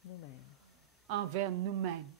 Nous-mêmes. Envers nous-mêmes.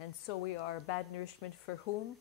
And so we are bad nourishment for whom?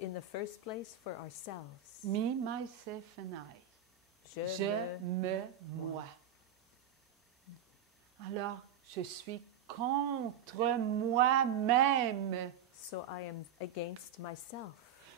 In the first place, for ourselves. Me, myself and I. Je, me, moi. Alors, je suis contre moi-même. So I am against myself.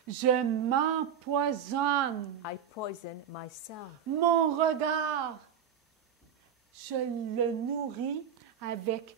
Je m'empoisonne. I poison myself. Mon regard, je le nourris avec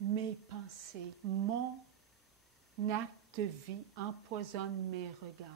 mes pensées. Mon acte de vie empoisonne mes regards.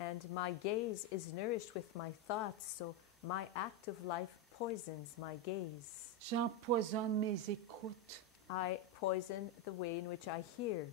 And my gaze is nourished with my thoughts, so my act of life poisons my gaze. J'empoisonne mes écoutes. I poison the way in which I hear.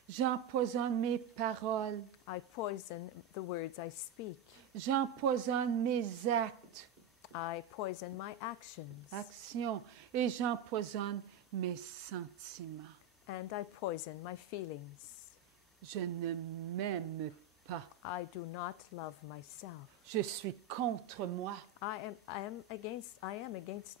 J'empoisonne mes paroles. I poison the words I speak. J'empoisonne mes actes, I poison my actions. actions. Et j'empoisonne mes sentiments. And I poison my feelings. Je ne m'aime pas. I do not love myself. Je suis contre moi. I am against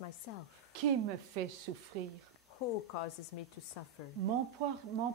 myself. Qui me fait souffrir? Who causes me to suffer? Mon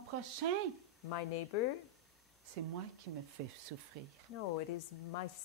prochain. My neighbor? C'est moi qui me fais souffrir. No, it is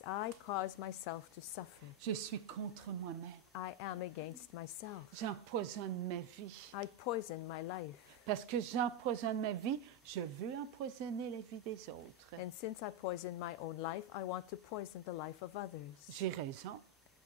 I cause myself to suffer. Je suis contre moi-même. I am against myself. J'empoisonne ma vie. I poison my life. Parce que j'empoisonne ma vie, je veux empoisonner la vie des autres. And since I poison my own life, I want to poison the life of others. J'ai raison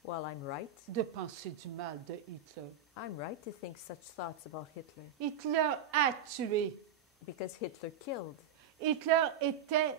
Well, I'm right. de penser du mal de Hitler. I'm right to think such thoughts about Hitler. Hitler a tué. Because Hitler killed. Hitler était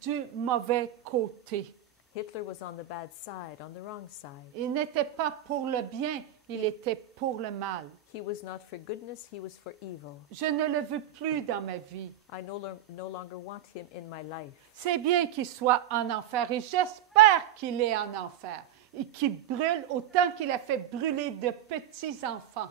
du mauvais côté. Hitler was on the bad side, on the wrong side. Il n'était pas pour le bien, il était pour le mal. He was not for goodness, he was for evil. Je ne le veux plus dans ma vie. I no longer want him in my life. C'est bien qu'il soit en enfer et j'espère qu'il est en enfer et qu'il brûle autant qu'il a fait brûler de petits enfants.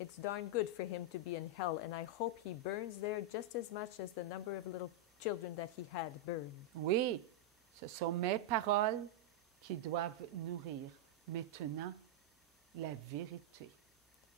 It's darn good for him to be in hell, and I hope he burns there just as much as the number of little children that he had burned. Oui, ce sont mes paroles qui doivent nourrir maintenant la vérité.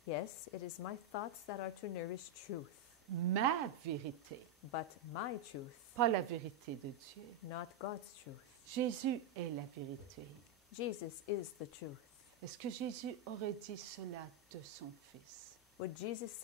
Yes, it is my thoughts that are to nourish truth, Ma vérité, but my truth, pas la vérité de Dieu. not God's truth. Jésus est la vérité. Jesus is the truth. Est-ce que Jésus aurait dit cela de son Fils? Would Jesus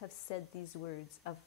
have said these words of,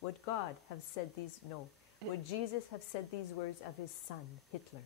would God have said these, no, would Jesus have said these words of his son, Hitler?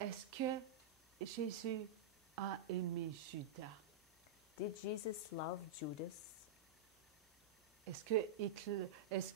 Est-ce que Jésus a aimé Judas? Did Jesus love Judas? Est-ce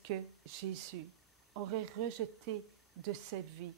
que Jésus aurait rejeté de sa vie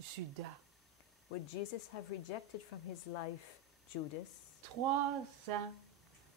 Judas? Would Jesus have rejected from his life Judas? 3 ans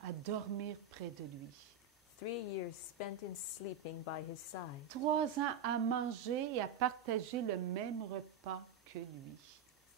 à dormir près de lui. 3 years spent in sleeping by his side. 3 ans à manger et à partager le même repas que lui.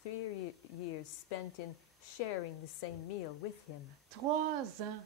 3 years spent in sharing the same meal with him. 3 ans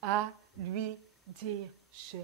à lui dire « je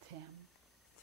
t'aime ».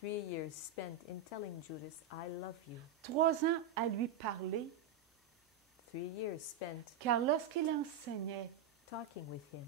3 years spent in telling Judas, I love you. 3 ans à lui parler, 3 years spent car lorsqu'il enseignait, talking with him.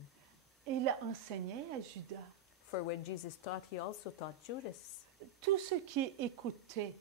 il enseignait à Judas. For when Jesus taught, he also taught Judas. Tous ceux qui écoutaient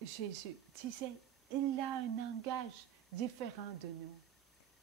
Jésus disaient « il a un langage différent de nous ».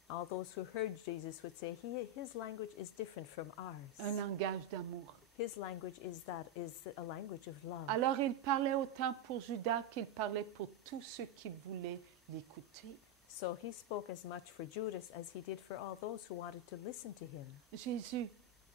All those who heard Jesus would say, his language is different from ours. Un langage d'amour. His language is a language of love. Alors il parlait autant pour Judas qu'il parlait pour tous ceux qui voulaient l'écouter. So he spoke as much for Judas as he did for all those who wanted to listen to him. Jésus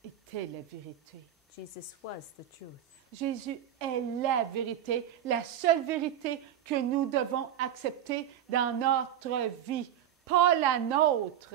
était la vérité. Jesus was the truth. Jésus est la vérité, la seule vérité que nous devons accepter dans notre vie, pas la nôtre.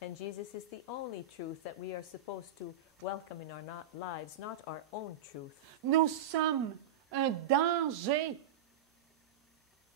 And Jesus is the only truth that we are supposed to welcome in our lives, not our own truth. Nous sommes un danger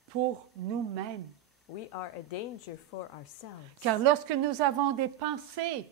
pour nous-mêmes. We are a danger for ourselves. Car lorsque nous avons des pensées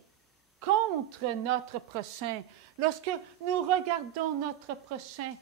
contre notre prochain, lorsque nous regardons notre prochain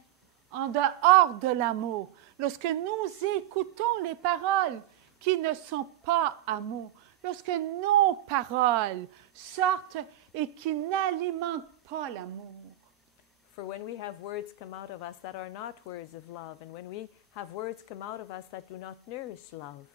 en dehors de l'amour, lorsque nous écoutons les paroles qui ne sont pas amour, lorsque nos paroles sortent et qui n'alimentent pas l'amour. For when we have words come out of us that are not words of love, and when we have words come out of us that do not nourish love,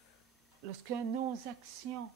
lorsque nos actions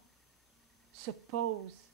se posent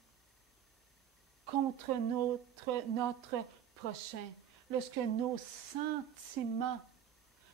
contre notre prochain, lorsque nos sentiments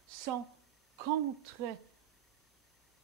sont contre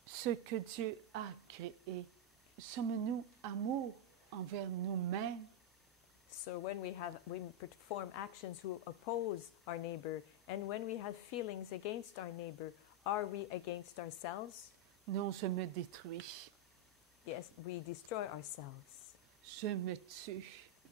ce que Dieu a créé, sommes-nous amour envers nous-mêmes? so when we perform actions who oppose our neighbor, and when we have feelings against our neighbor, are we against ourselves? Non, je me détruis, Yes, we destroy ourselves. je me tue,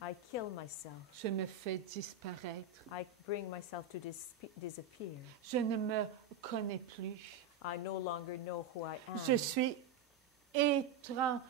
I kill myself. je me fais disparaître, I bring myself to disappear. je ne me connais plus, I no longer know who I am. je suis étrangère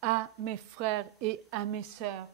à mes frères et à mes sœurs.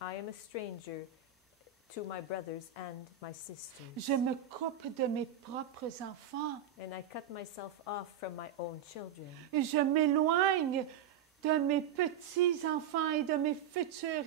I am a stranger to my brothers and my sisters. Je me coupe de mes propres enfants. And I cut myself off from my own children. Je m'éloigne de mes petits-enfants et de mes futurs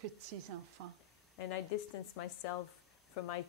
petits-enfants. And I distance myself from my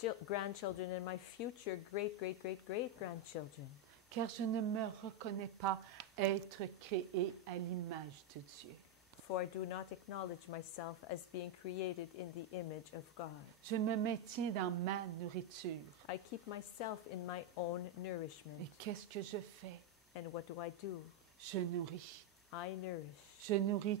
grandchildren and my future great-great-great-great-grandchildren. Car je ne me reconnais pas être créé à l'image de Dieu. For I do not acknowledge myself as being created in the image of God. Je me maintiens dans ma nourriture. I keep myself in my own nourishment. Et qu'est-ce que je fais? And what do I do? Je nourris. I nourish. Je nourris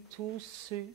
tous ceux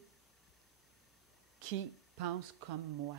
qui pensent comme moi.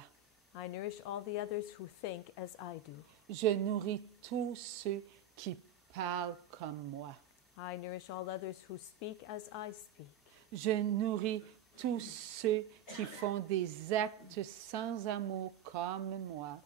I nourish all the others who think as I do. Je nourris tous ceux qui parlent comme moi. I nourish all others who speak as I speak. Je nourris tous ceux qui font des actes sans amour comme moi.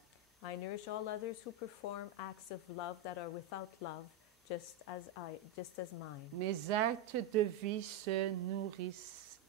I nourish all others who perform acts of love that are without love, just as mine. Mes actes de vie se nourrissent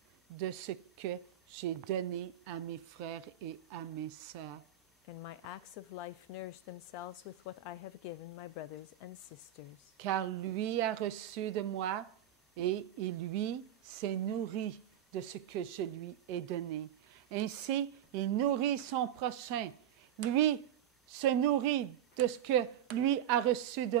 de ce que j'ai donné à mes frères et à mes sœurs. And my acts of life nourish themselves with what I have given my brothers and sisters. Car lui a reçu de moi et lui s'est nourri de ce que je lui ai donné. Ainsi, il nourrit son prochain. Lui se nourrit de ce que lui a reçu de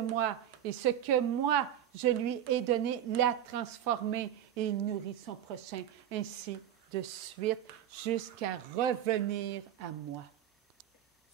moi. Et ce que moi je lui ai donné la transformer et il nourrit son prochain ainsi de suite jusqu'à revenir à moi.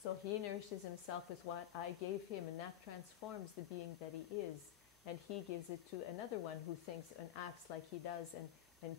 So he nourishes himself with what I gave him, and that transforms the being that he is. And he gives it to another one who thinks and acts like he does, and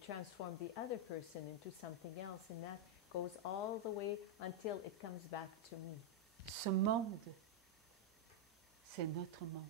transform the other person into something else. And that goes all the way until it comes back to me. Ce monde, c'est notre monde.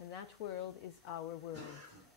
And that world is our world.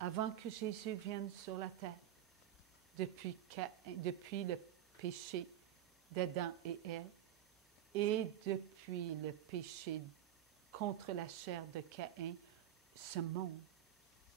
Avant que Jésus vienne sur la terre, depuis le péché d'Adam et Ève, et depuis le péché contre la chair de Caïn, ce monde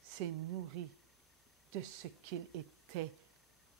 s'est nourri de ce qu'il était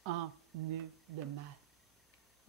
en eux, le mal.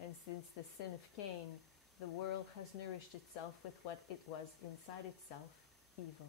And since the sin of Cain, the world has nourished itself with what it was inside itself, evil.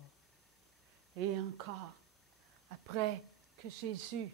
Et encore, après que Jésus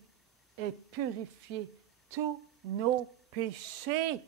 ait purifié tous nos péchés,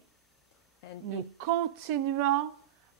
nous continuons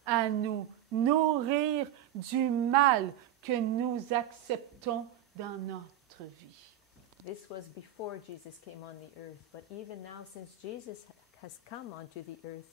à nous nourrir du mal que nous acceptons dans notre vie. This was before Jesus came on the earth, but even now, since Jesus has come onto the earth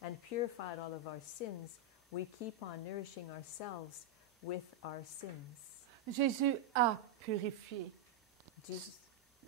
and purified all of our sins, we keep on nourishing ourselves with our sins. Jésus a purifié Jesus,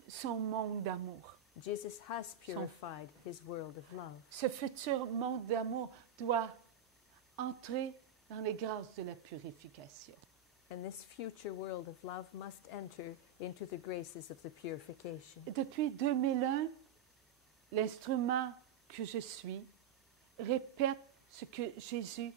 son monde d'amour. Jesus has purified his world of love. Ce futur monde d'amour doit entrer dans les grâces de la purification. And this future world of love must enter into the graces of the purification. Depuis 2001, l'instrument que je suis répète ce que Jésus,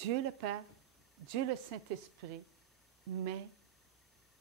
Dieu le Père, Dieu le Saint-Esprit, met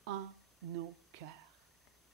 en nos cœurs.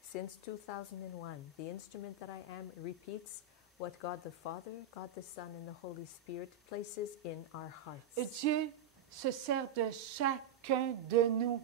Since 2001, the instrument that I am repeats what God the Father, God the Son, and the Holy Spirit places in our hearts. Et Dieu se sert de chacun de nous.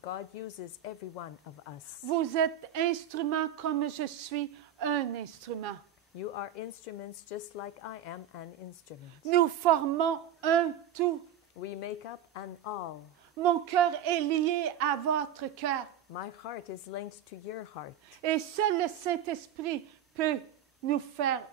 God uses every one of us. Vous êtes instruments comme je suis un instrument. You are instruments just like I am an instrument. Nous formons un tout. We make up an all. Mon cœur est lié à votre cœur. My heart is linked to your heart. Et seul le Saint-Esprit peut nous faire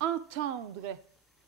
entendre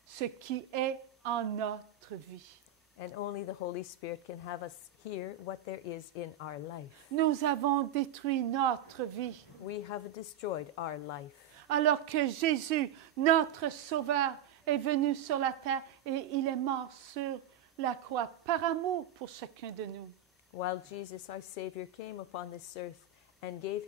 ce qui est en notre vie. And only the Holy Spirit can have us hear what there is in our life. Nous avons détruit notre vie. We have destroyed our life. Alors que Jésus, notre Sauveur, est venu sur la terre et il est mort sur la croix par amour pour chacun de nous. While Jesus, our Savior, came upon this earth and gave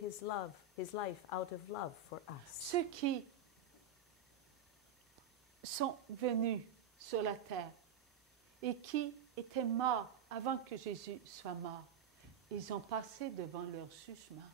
his life out of love for us. Ceux qui sont venus sur la terre et qui étaient morts avant que Jésus soit mort, ils ont passé devant leur jugement.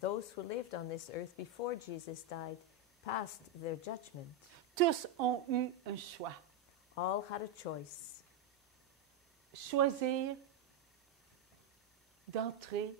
Those who lived on this earth before Jesus died passed their judgment. Tous ont eu un choix. All had a choice. Choisir d'entrer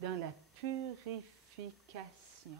dans la purification.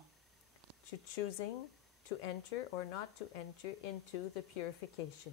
To choosing to enter or not to enter into the purification.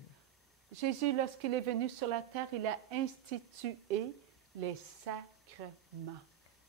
Jésus, lorsqu'il est venu sur la terre, il a institué les sacrements.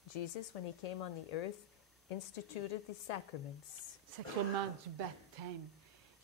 Jesus, when he came on the earth, instituted the sacraments. Sacrement du baptême.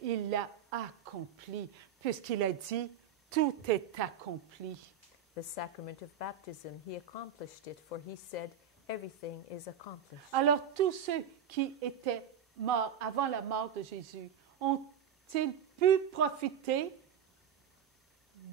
Il l'a accompli, puisqu'il a dit, tout est accompli. The sacrament of baptism, he accomplished it, for he said, everything is accomplished. Alors tous ceux qui étaient morts avant la mort de Jésus, ont-ils pu profiter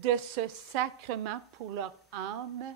de ce sacrement pour leur âme?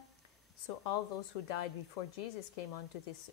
So all those who died before Jesus came onto this,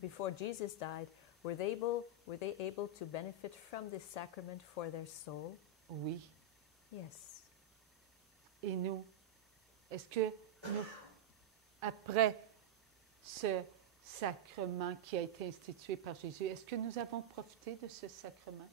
before Jesus died, were they able to benefit from this sacrament for their soul? Oui. Yes. Et nous, est-ce que nous, après ce sacrement qui a été institué par Jésus, est-ce que nous avons profité de ce sacrement?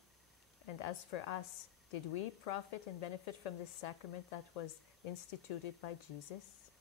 And as for us, did we profit and benefit from this sacrament that was instituted by Jesus?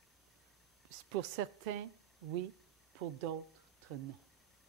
Pour certains, oui. Pour d'autres, non.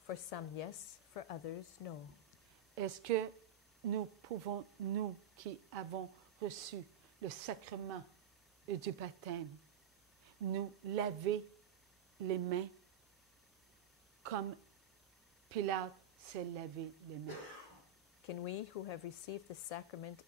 For some, yes. For others, no. Est-ce que nous pouvons, nous qui avons reçu le sacrement du baptême, nous laver les mains comme Pilate s'est lavé les mains? Can we, who have received the sacrament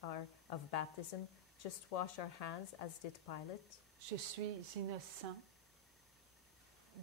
of baptism, just wash our hands as did Pilate? Je suis innocent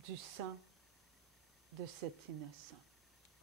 du sang de cet innocent.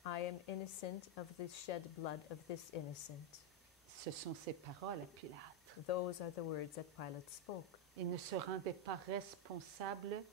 I am innocent of the shed blood of this innocent. Ce sont ces paroles à Pilate. Those are the words that Pilate spoke. Il ne se rendait pas responsable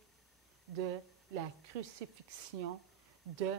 de la crucifixion de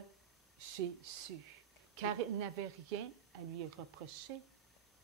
Jésus, car il n'avait rien à lui reprocher.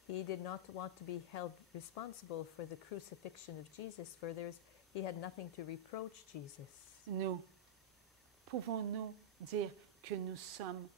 He did not want to be held responsible for the crucifixion of Jesus, for he had nothing to reproach Jesus. Nous, pouvons-nous dire que nous sommes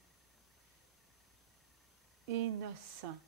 innocents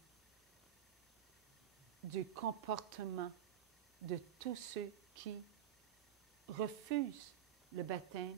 du comportement de tous ceux qui refusent le baptême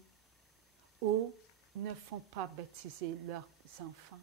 ou ne font pas baptiser leurs enfants?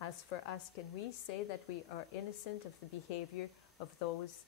As for us, can we say that we are innocent of the behavior of those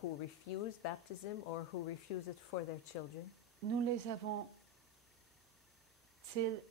who refuse baptism or who refuse it for their children? Nous les avons-ils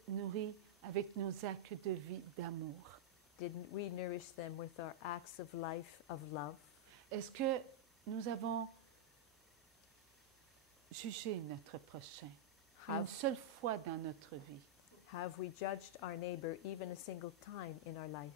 nourris avec nos actes de vie d'amour? Didn't we nourish them with our acts of life, of love? Est-ce que nous avons jugé notre prochain une seule fois dans notre vie? Have we judged our neighbor even a single time in our life?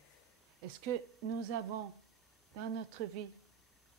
Est-ce que nous avons, dans notre vie,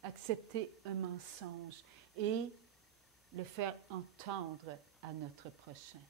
accepté un mensonge et le faire entendre à notre prochain?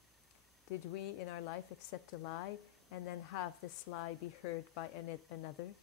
Did we in our life accept a lie and then have this lie be heard by another?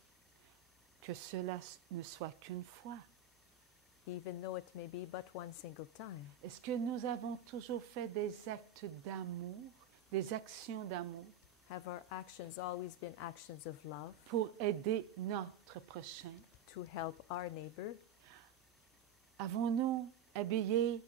Que cela ne soit qu'une fois. Even though it may be but one single time. Est-ce que nous avons toujours fait des actes d'amour, des actions d'amour? Have our actions always been actions of love? Pour aider notre prochain? To help our neighbor? Avons-nous habillé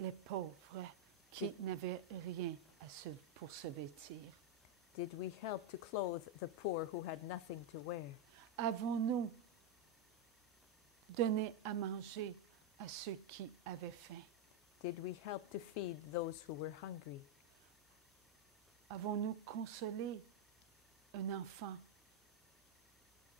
les pauvres qui n'avaient rien pour se vêtir? Did we help to clothe the poor who had nothing to wear? Avons-nous donné à manger à ceux qui avaient faim? Did we help to feed those who were hungry? Avons-nous consolé un enfant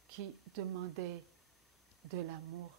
qui demandait de l'amour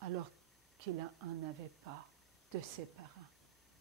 alors qu'il n'en avait pas de ses parents?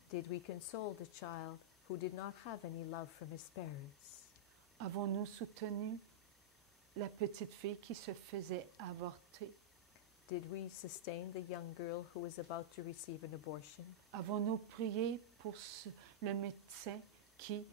Did we console the child who did not have any love from his parents? Avons-nous soutenu la petite fille qui se faisait avorter? Did we sustain the young girl who was about to receive an abortion? Avons-nous prié pour le médecin qui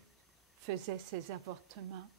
faisait ces avortements?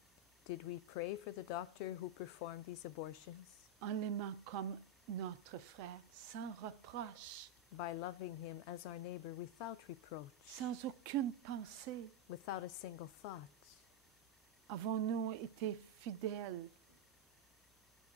Did we pray for the doctor who performed these abortions? En l'aimant comme notre frère, sans reproche, by loving him as our neighbor without reproach, sans aucune pensée. without a single thought? Avons-nous été fidèles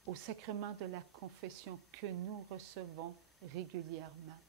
au sacrement de la confession que nous recevons régulièrement?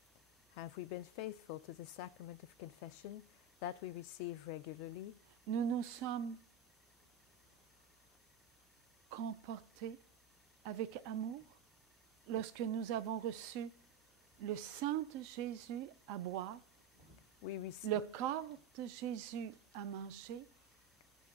Have we been faithful to the sacrament of confession that we receive regularly? Nous nous sommes comportés avec amour lorsque nous avons reçu le sang de Jésus à boire, le corps de Jésus à manger.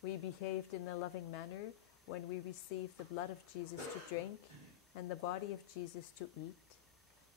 We behaved in a loving manner when we received the blood of Jesus to drink and the body of Jesus to eat.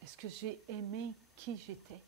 Est-ce que j'ai aimé qui j'étais?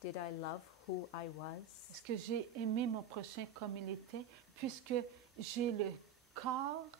Did I love who I was? Est-ce que j'ai aimé mon prochain comme il était, puisque j'ai le corps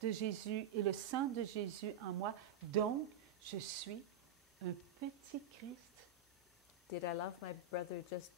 de Jésus et le sang de Jésus en moi, donc je suis un petit Christ? Did I love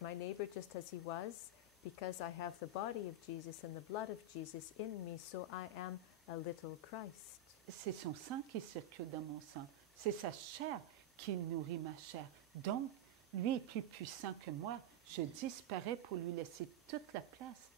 my neighbor just as he was, because I have the body of Jesus and the blood of Jesus in me, so I am a little Christ? C'est son sang qui circule dans mon sang. C'est sa chair qui nourrit ma chair. Donc, lui est plus puissant que moi. Je disparais pour lui laisser toute la place.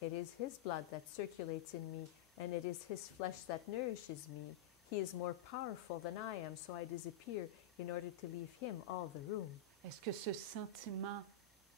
It is his blood that circulates in me, and it is his flesh that nourishes me. He is more powerful than I am, so I disappear in order to leave him all the room. Est-ce que ce sentiment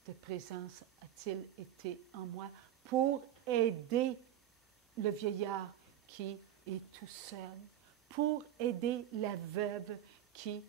de présence a-t-il été en moi pour aider le vieillard qui est tout seul, pour aider la veuve qui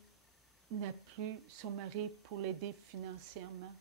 n'a plus son mari pour l'aider financièrement,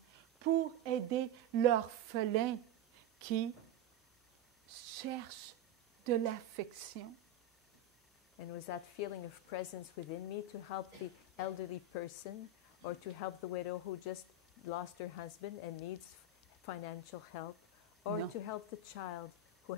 pour aider l'orphelin qui cherche de l'affection. And it was that feeling of presence within me to help the elderly person or to help the widow who just lost her husband and needs financial help, or No. to help the child who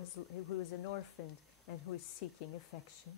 is an orphan and who is seeking affection.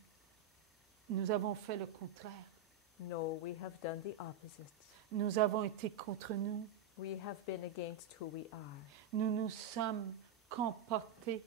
Nous avons fait le contraire. No, we have done the opposite. Nous avons été contre nous. We have been against who we are. Nous nous sommes comportés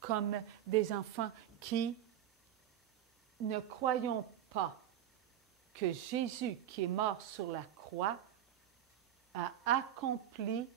comme des enfants qui ne croyons pas que Jésus, qui est mort sur la croix, a accompli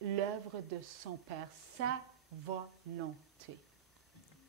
l'œuvre de son Père, sa volonté.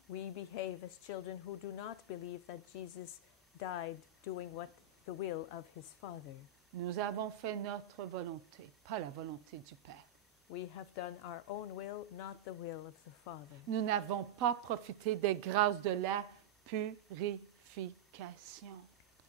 We behave as children who do not believe that Jesus died doing what the will of his Father. Nous avons fait notre volonté, pas la volonté du Père. We have done our own will, not the will of the Father. Nous n'avons pas profité des grâces de la purification.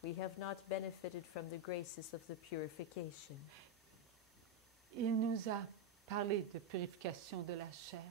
We have not benefited from the graces of the purification. Il nous a parlé de purification de la chair.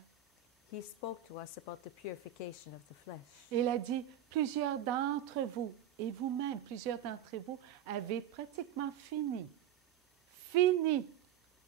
He spoke to us about the purification of the flesh. Il a dit, plusieurs d'entre vous, et vous-même, plusieurs d'entre vous, avez pratiquement fini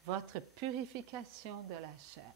votre purification de la chair.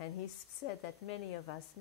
And he said that many of us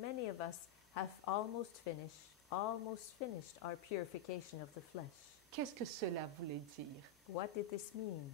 have almost finished our purification of the flesh. Qu'est-ce que cela voulait dire? What did this mean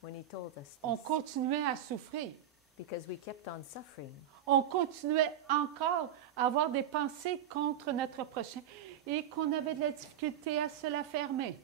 when he told us On this? continuait à souffrir. Because we kept on suffering. On continuait encore à avoir des pensées contre notre prochain et qu'on avait de la difficulté à se la fermer.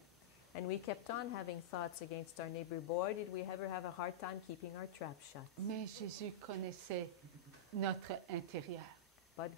And we kept on having thoughts against our neighbor. Boy, did we ever have a hard time keeping our trap shut. Mais Jésus connaissait notre intérieur. But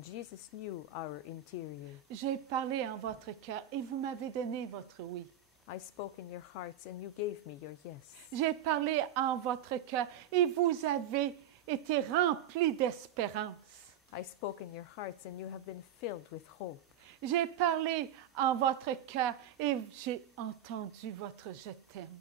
Jesus knew our interior. J'ai parlé en votre cœur et vous m'avez donné votre oui. I spoke in your hearts and you gave me your yes. J'ai parlé en votre cœur et vous avez été remplis d'espérance. I spoke in your hearts and you have been filled with hope. J'ai parlé en votre cœur et j'ai entendu votre je t'aime.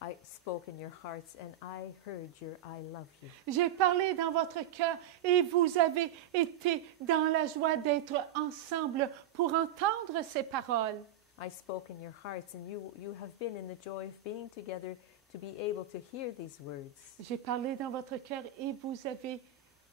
I spoke in your hearts and I heard your I love you. J'ai parlé dans votre cœur et vous avez été dans la joie d'être ensemble pour entendre ces paroles. I spoke in your hearts and you have been in the joy of being together to be able to hear these words. J'ai parlé dans votre cœur et vous avez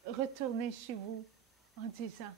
retourné chez vous en disant,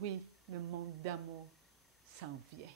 oui, le monde d'amour s'en vient.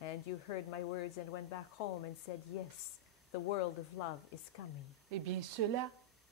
And you heard my words and went back home and said, yes, the world of love is coming. Eh bien, cela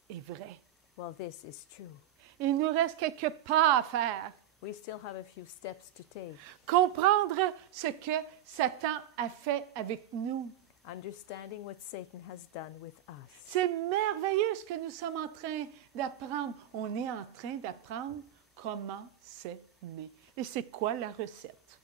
est vrai. Well, this is true. Il nous reste quelques pas à faire. We still have a few steps to take. Comprendre ce que Satan a fait avec nous. Understanding what Satan has done with us. C'est merveilleux ce que nous sommes en train d'apprendre. On est en train d'apprendre comment s'aimer. Et c'est quoi la recette?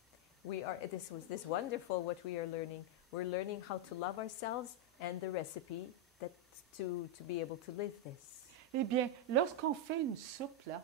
This wonderful what we are learning. We're learning how to love ourselves and the recipe to be able to live this. Eh bien, lorsqu'on fait une soupe, là,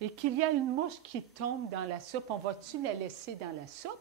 et qu'il y a une mouche qui tombe dans la soupe, on va-tu la laisser dans la soupe?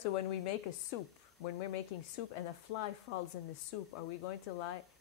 So when we make a soup, when we're making soup and a fly falls in the soup, are we going to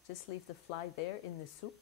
just leave the fly there in the soup?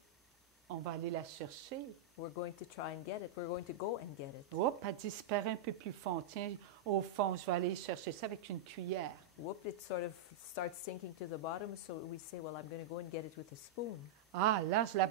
On va aller la chercher. We're going to try and get it. We're going to go and get it. Oups, elle disparaît un peu plus fond. Tiens, au fond, je vais aller chercher ça avec une cuillère. Whoop, it sort of starts sinking to the bottom, so we say, well, I'm going to go and get it with a spoon. Ah, là, je la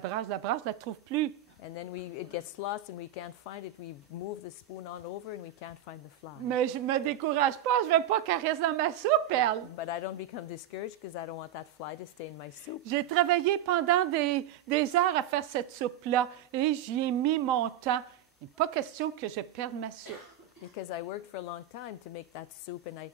la trouve plus. And then it gets lost and we can't find it. We move the spoon on over and we can't find the fly. Mais je me décourage pas, je veux pas qu'elle reste dans ma soupe, elle. But I don't become discouraged because I don't want that fly to stay in my soup. J'ai travaillé pendant des heures à faire cette soupe-là et j'y ai mis mon temps. Il n'est pas question que je perde ma soupe. Because I worked for a long time to make that soup and I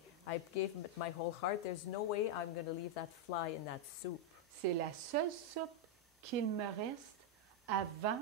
gave it my whole heart. There's no way I'm going to leave that fly in that soup. C'est la seule soupe qu'il me reste avant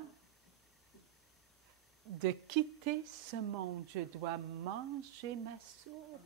de quitter ce monde. Je dois manger ma soupe.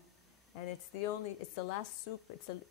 And it's the last soup.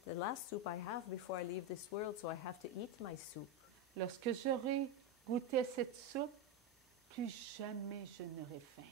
The last soup I have before I leave this world, so I have to eat my soup. Lorsque j'aurai goûté cette soupe, plus jamais je n'aurai faim.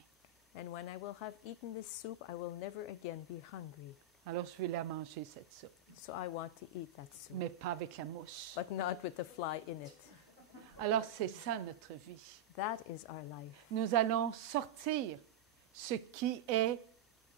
And when I will have eaten this soup, I will never again be hungry. Alors je vais la manger, cette soupe. So I want to eat that soup, mais pas avec la mouche. but not with the fly in it. Alors c'est ça notre vie. That is our life. Nous allons sortir ce qui est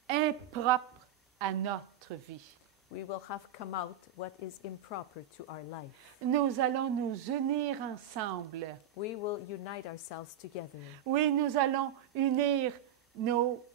impropre à notre vie. We will have come out what is improper to our life. Nous allons nous unir ensemble. We will unite ourselves together. Oui, nous allons unir nos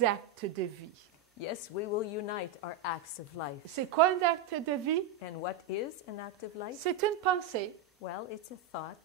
actes de vie. Yes, we will unite our acts of life. C'est quoi un acte de vie? And what is an act of life? C'est une pensée Well, it's a thought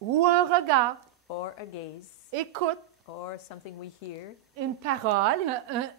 ou un regard, or a gaze écoute, or something we hear, une parole,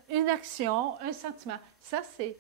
une action, un sentiment. Ça, c'est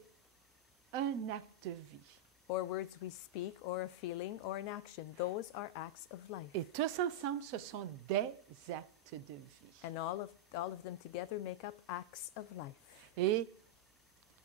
un acte de vie. or words we speak, or a feeling, or an action. Those are acts of life. Et tous ensemble, ce sont des actes de vie. And all of them together make up acts of life. Et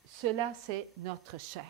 cela, c'est notre chair.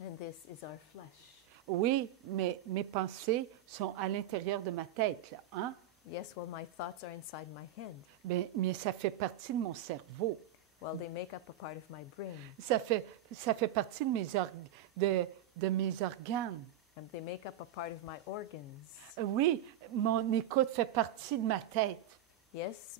And this is our flesh. Oui, mais mes pensées sont à l'intérieur de ma tête, là, hein? Yes, well, my thoughts are inside my head. Mais ça fait partie de mon cerveau. Well, they make up a part of my brain. Ça fait partie de mes organes. And they make up a part of my organs. Oui, mon écoute fait partie de ma tête. Yes,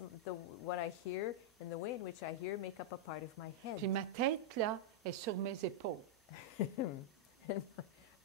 what I hear and the way in which I hear make up a part of my Puis head. ma tête, là, est sur mes épaules.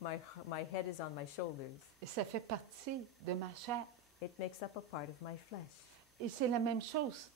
My head is on my shoulders. Et ça fait partie de ma chair. It makes up a part of my flesh. Et c'est la même chose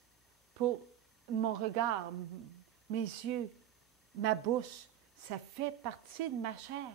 pour mon regard, mes yeux, ma bouche. Ça fait partie de ma chair.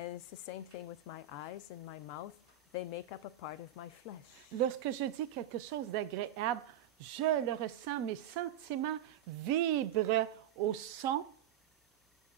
And it's the same thing with my eyes and my mouth. They make up a part of my flesh. Lorsque je dis quelque chose d'agréable, je le ressens, mes sentiments vibrent au son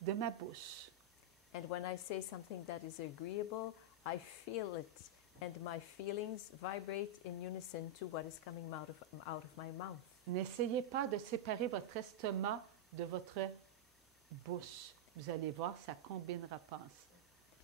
de ma bouche. And when I say something that is agreeable, I feel it. And my feelings vibrate in unison to what is coming out of my mouth. N'essayez pas de séparer votre estomac de votre bouche. Vous allez voir, ça ne combinera pas.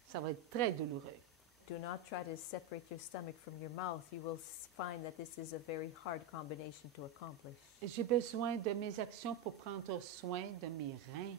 Ça va être très douloureux. Do not try to separate your stomach from your mouth. You will find that this is a very hard combination to accomplish. J'ai besoin de mes actions pour prendre soin de mes reins.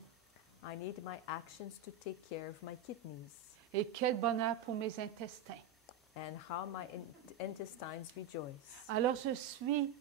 I need my actions to take care of my kidneys. Et quel bonheur pour mes intestins. And how my intestines rejoice. Alors je suis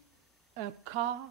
un corps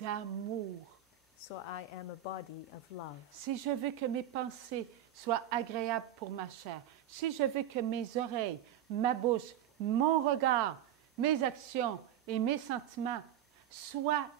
d'amour. So I am a body of love. Si je veux que mes pensées soient agréables pour ma chair, si je veux que mes oreilles, ma bouche, mon regard, mes actions et mes sentiments soient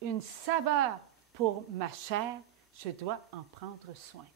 une saveur pour ma chair, je dois en prendre soin.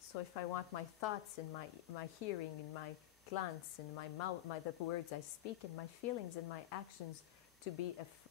So if I want my thoughts and my hearing and my glance and my mouth, the words I speak and my feelings and my actions to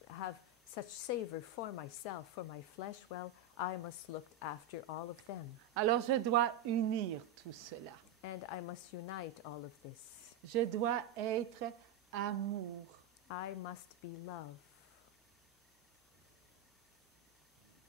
have such savor for myself, for my flesh, well, I must look after all of them. Alors je dois unir tout cela. And I must unite all of this. Je dois être amour. I must be love.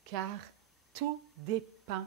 Car tout dépend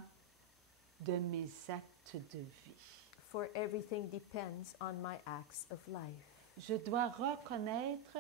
de mes actes de vie. For everything depends on my acts of life. Je dois reconnaître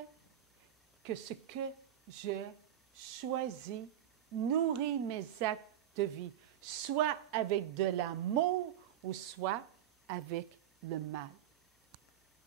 que ce que je choisis nourrit mes actes de vie, soit avec de l'amour ou soit avec le mal.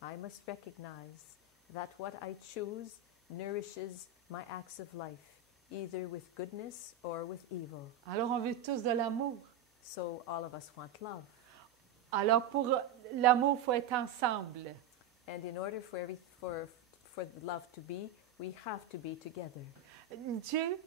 I must recognize that what I choose nourishes my acts of life, either with goodness or with evil. Alors on veut tous de l'amour. So all of us want love. Alors pour l'amour, il faut être ensemble. And in order for love to be, we have to be together. Dieu,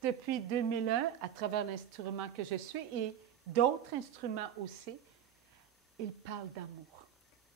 depuis 2001, à travers l'instrument que je suis et d'autres instruments aussi, il parle d'amour.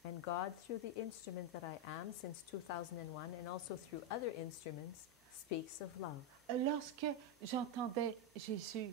And God, through the instrument that I am since 2001 and also through other instruments, speaks of love. Lorsque j'entendais Jésus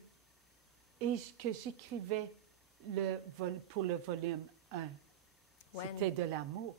et que j'écrivais pour le volume 1, c'était de l'amour.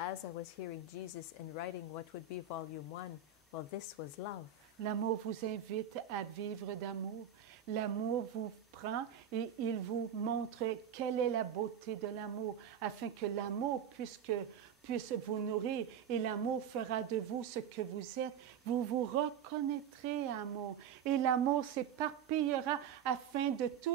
As I was hearing Jesus and writing what would be volume 1, well, this was love. L'amour vous invite à vivre d'amour. l'amour vous prend et il vous montre quelle est la beauté de l'amour, afin que l'amour puisse vous nourrir et l'amour fera de vous ce que vous êtes. Vous vous reconnaîtrez, amour, et l'amour s'éparpillera afin de tout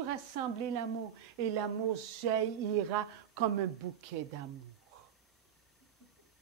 rassembler l'amour, et l'amour jaillira comme un bouquet d'amour.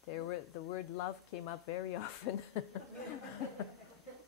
The word love came up very often.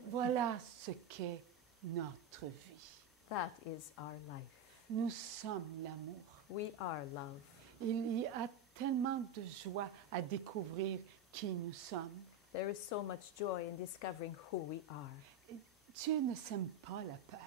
Voilà ce qu'est notre vie. That is our life. Nous sommes l'amour. We are love. Il y a tellement de joie à découvrir qui nous sommes. There is so much joy in discovering who we are. Dieu ne sème pas la peur.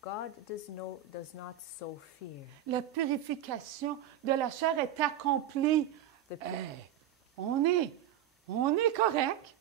God does not sow fear. La purification de la chair est accomplie. Hey, on est correct.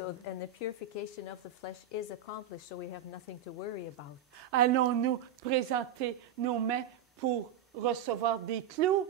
And the purification of the flesh is accomplished, so we have nothing to worry about. Allons-nous présenter nos mains pour recevoir des clous?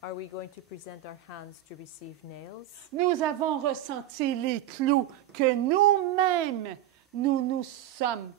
Are we going to present our hands to receive nails? Nous avons ressenti les clous que nous-mêmes, nous sommes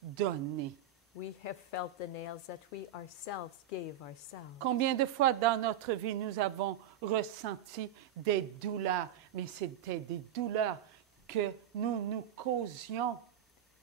donnés. We have felt the nails that we ourselves gave ourselves. Combien de fois dans notre vie nous avons ressenti des douleurs, mais c'était des douleurs que nous causions.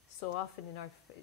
So often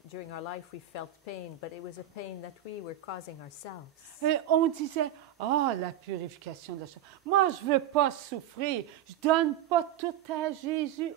during our life we felt pain, but it was a pain that we were causing ourselves. Et on disait, la purification de la chair. Moi, je ne veux pas souffrir. Je ne donne pas tout à Jésus.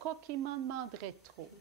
Quoi qu'il m'en demanderait trop.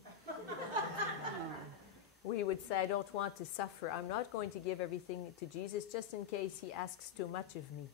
We would say, I don't want to suffer. I'm not going to give everything to Jesus just in case he asks too much of me.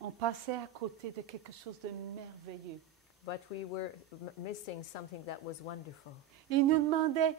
On passait à côté de quelque chose de merveilleux. But we were missing something that was wonderful. Il nous demandait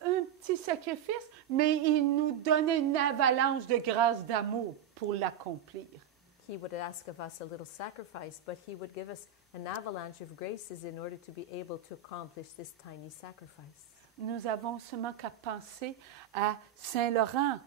un petit sacrifice, mais il nous donnait une avalanche de grâce d'amour pour l'accomplir. He would ask of us a little sacrifice, but he would give us an avalanche of graces in order to be able to accomplish this tiny sacrifice. Nous avons seulement qu'à penser à Saint-Laurent,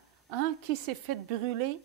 qui s'est fait brûler.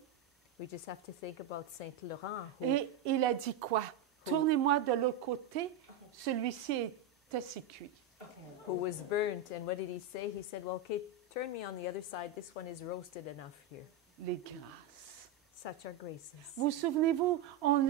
We just have to think about Saint Laurent. Et il a dit quoi? Tournez-moi de l'autre côté, celui-ci est assez cuit. Who was burnt, and what did he say? He said, well, okay, turn me on the other side. This one is roasted enough here. Les grâces. Such are graces. Vous souvenez-vous, on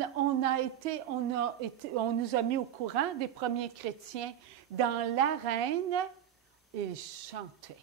nous a mis au courant des premiers chrétiens dans l'arène. Ils chantaient.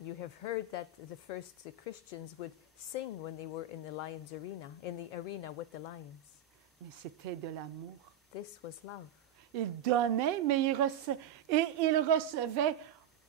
You have heard that the first Christians would sing when they were in the lion's arena, in the arena with the lions. Mais c'était de l'amour. This was love. Ils donnaient, mais ils recevaient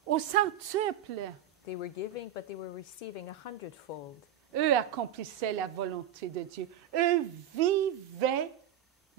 au centuple. They were giving, but they were receiving 100-fold. Eux accomplissaient la volonté de Dieu. Eux vivaient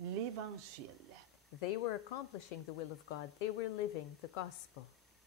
l'Évangile. They were accomplishing the will of God. They were living the gospel.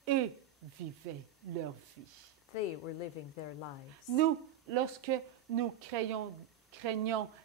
Eux vivaient leur vie. They were living their lives. Nous, lorsque nous craignons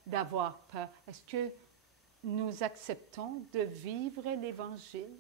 d'avoir peur, est-ce que nous acceptons de vivre l'Évangile?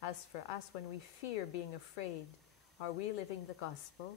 As for us, when we fear being afraid, are we living the gospel?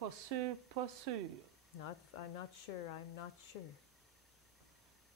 Pas sûr, pas sûr. I'm not sure.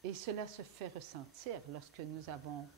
Et cela se fait ressentir lorsque nous avons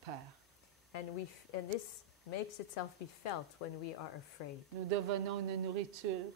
peur. And this makes itself be felt when we are afraid. Nous devenons une nourriture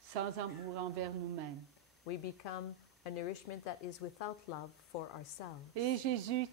sans amour envers nous-mêmes. We become a nourishment that is without love for ourselves. Et Jésus,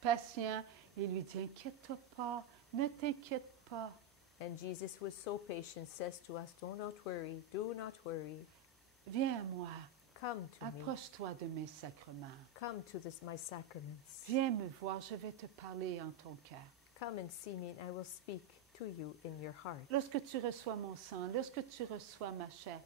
patient, il lui dit, inquiète-toi pas, ne t'inquiète pas. And Jesus was so patient, says to us, do not worry. Viens à moi, come to me. Approche-toi de mes sacrements. Come to my sacraments. Viens me voir, je vais te parler en ton cœur. Come and see me, and I will speak to you in your heart. Lorsque tu reçois mon sang, lorsque tu reçois ma chair,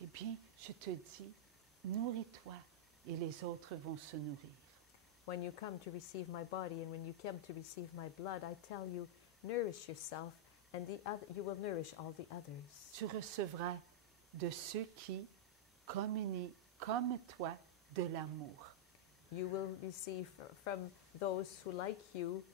eh bien, je te dis, nourris-toi et les autres vont se nourrir. When you come to receive my body and when you come to receive my blood, I tell you, nourish yourself, and you will nourish all the others. Tu recevras de ceux qui communient comme toi de l'amour. You will receive from those who, like you,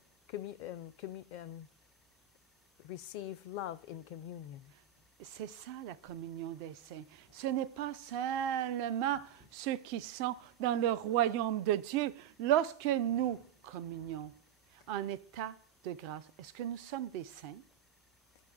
receive love in communion. C'est ça la communion des saints. Ce n'est pas seulement ceux qui sont dans le royaume de Dieu. Lorsque nous communions en état de grâce, est-ce que nous sommes des saints?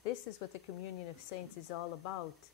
This is what the communion of saints is all about.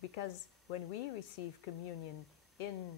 Because when we receive communion in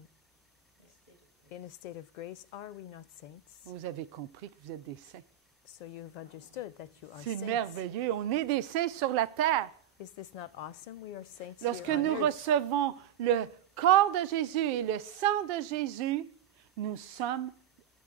a state of grace, are we not saints? Vous avez compris que vous êtes des saints. So you've understood that you are C'est saints. merveilleux. On est des saints sur la terre. Is this not awesome? We are saints Lorsque here on nous earth. recevons le corps de Jésus et le sang de Jésus, nous sommes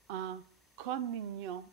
en communion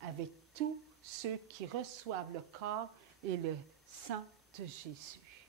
avec tous ceux qui reçoivent le corps et le sang de Jésus.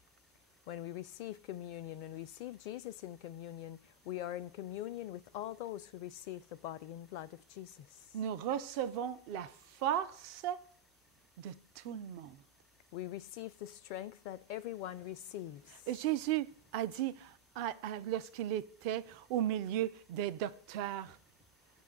When we receive communion, when we receive Jesus in communion, we are in communion with all those who receive the body and blood of Jesus. Nous recevons la force de tout le monde. We receive the strength that everyone receives. Et Jésus a dit, lorsqu'il était au milieu des docteurs,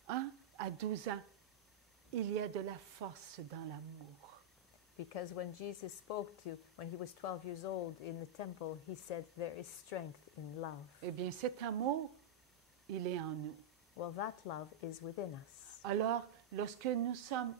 à 12 ans, il y a de la force dans l'amour. Because when Jesus spoke when he was 12 years old in the temple, he said, there is strength in love. Eh bien, cet amour, il est en nous. Well, that love is within us. Alors, lorsque nous sommes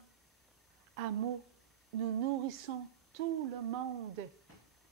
amour, nous nourrissons tout le monde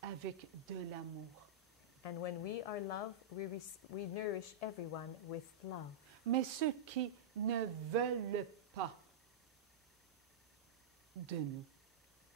avec de l'amour. And when we are love, we nourish everyone with love. Mais ceux qui ne veulent pas de nous,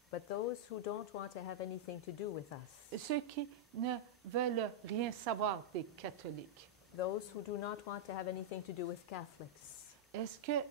But those who don't want to have anything to do with us, ceux qui ne veulent rien savoir des catholiques, those who do not want to have anything to do with Catholics, est-ce que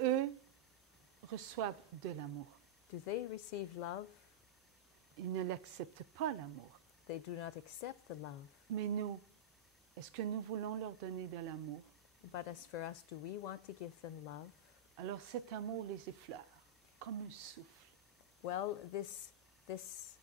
eux reçoivent de l'amour? do they receive love? Ils ne l'acceptent pas, l'amour. They do not accept the love. Mais nous, est-ce que nous voulons leur donner de l'amour? But as for us, do we want to give them love? Alors cet amour les effleure comme un souffle. Well, this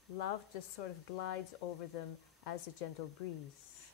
love just sort of glides over them as a gentle breeze.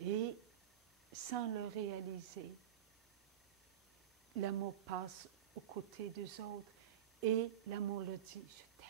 Et sans le réaliser, l'amour passe aux côtés des autres et l'amour leur dit, je t'aime.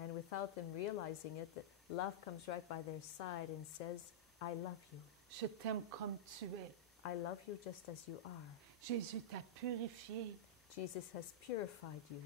And without them realizing it, the love comes right by their side and says, I love you. Je t'aime comme tu es. I love you just as you are. Jésus t'a purifié. Jesus has purified you.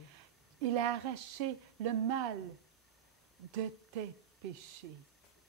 Il a arraché le mal de tes péchés.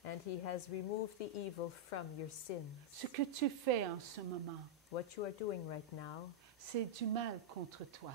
And he has removed the evil from your sins. Ce que tu fais en ce moment, What you are doing right now c'est du mal contre toi.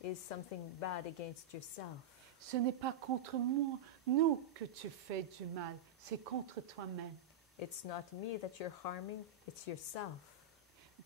is something bad against yourself. Ce n'est pas contre moi, nous que tu fais du mal, c'est contre toi-même. It's not me that you're harming, it's yourself.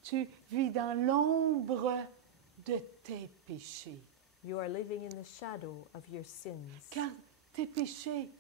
Tu vis dans l'ombre de tes péchés. You are living in the shadow of your sins. Car tes péchés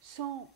sont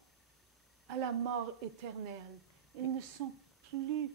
à la mort éternelle. Ils ne sont plus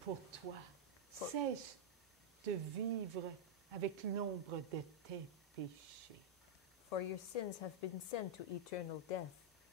pour toi. Cesse de vivre avec l'ombre de tes péchés. For your sins have been sent to eternal death.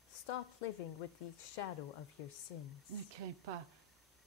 Stop living with the shadow of your sins. Ne crains pas,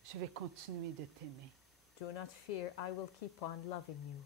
je vais continuer de t'aimer. Do not fear, I will keep on loving you.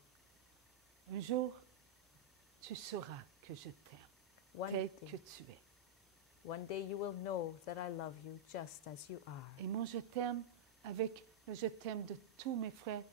Un jour, tu sauras que je t'aime, tel que tu es. One day you will know that I love you just as you are. Et mon je t'aime, avec le je t'aime de tous mes frères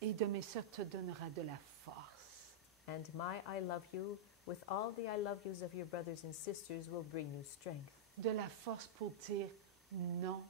et de mes sœurs, te donnera de la force. And my I love you, with all the I love yous of your brothers and sisters, will bring you strength. De la force pour dire non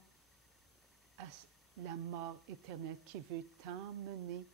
à la mort éternelle qui veut t'emmener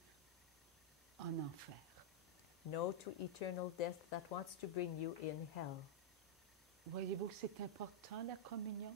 en enfer. No to eternal death that wants to bring you in hell. Voyez-vous que c'est important la communion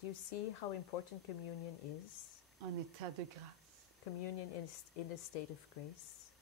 Do you see how important communion is? en état de grâce? Communion in a state of grace.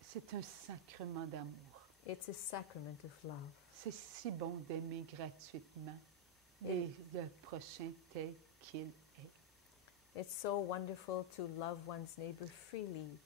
C'est un sacrement d'amour. It's a sacrament of love. C'est si bon d'aimer gratuitement et le prochain tel qu'il est. It's so wonderful to love one's neighbor freely,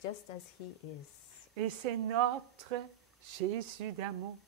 just as he is. Et c'est notre Jésus d'amour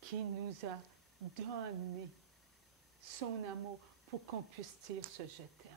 qui nous a donné son amour pour qu'on puisse dire ce je t'aime.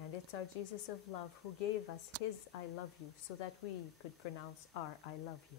And it's our Jesus of love who gave us his I love you so that we could pronounce our I love you.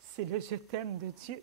C'est le je t'aime de Dieu.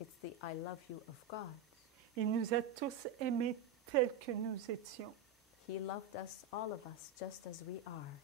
It's the I love you of God. Il nous a tous aimés tels que nous étions. He loved us, all of us, just as we are.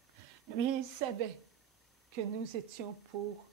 Lui, il savait que nous étions pour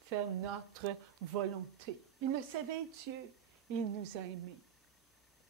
faire notre volonté. Il le savait, Dieu. Il nous a aimés.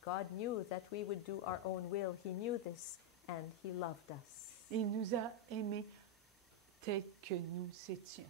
God knew that we would do our own will. He knew this and He loved us. Il nous a aimés tels que nous étions.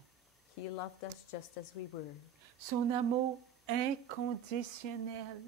He loved us just as we were. Son amour inconditionnel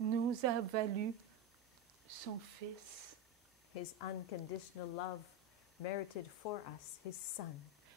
nous a valu son Fils. His unconditional love merited for us His Son.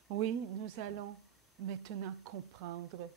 Oui, nous allons maintenant comprendre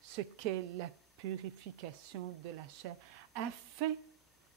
ce qu'est la purification de la chair, afin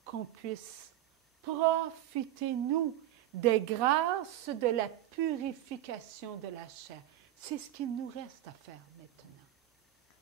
qu'on puisse profiter, nous, des grâces de la purification de la chair. C'est ce qu'il nous reste à faire maintenant.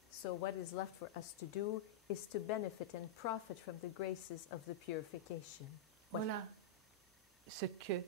So what is left for us to do is to benefit and profit from the graces of the purification. Voilà ce que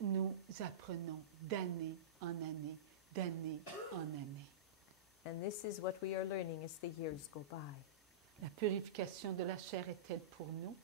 nous apprenons d'année en année, d'année en année. And this is what we are learning as the years go by. La purification de la chair est-elle pour nous?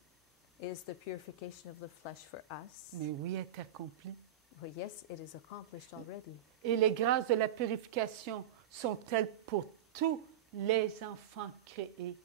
Is the purification of the flesh for us? Mais oui, est accomplie. Well, yes, it is accomplished already. Et les grâces de la purification sont-elles pour tous les enfants créés?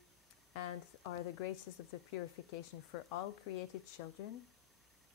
And are the graces of the purification for all created children?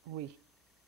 Oui,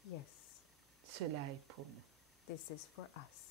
Yes, cela est pour nous. this is for us.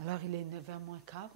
Alors, il est 9h moins quart.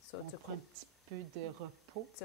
So On to, prend un petit peu de repos. to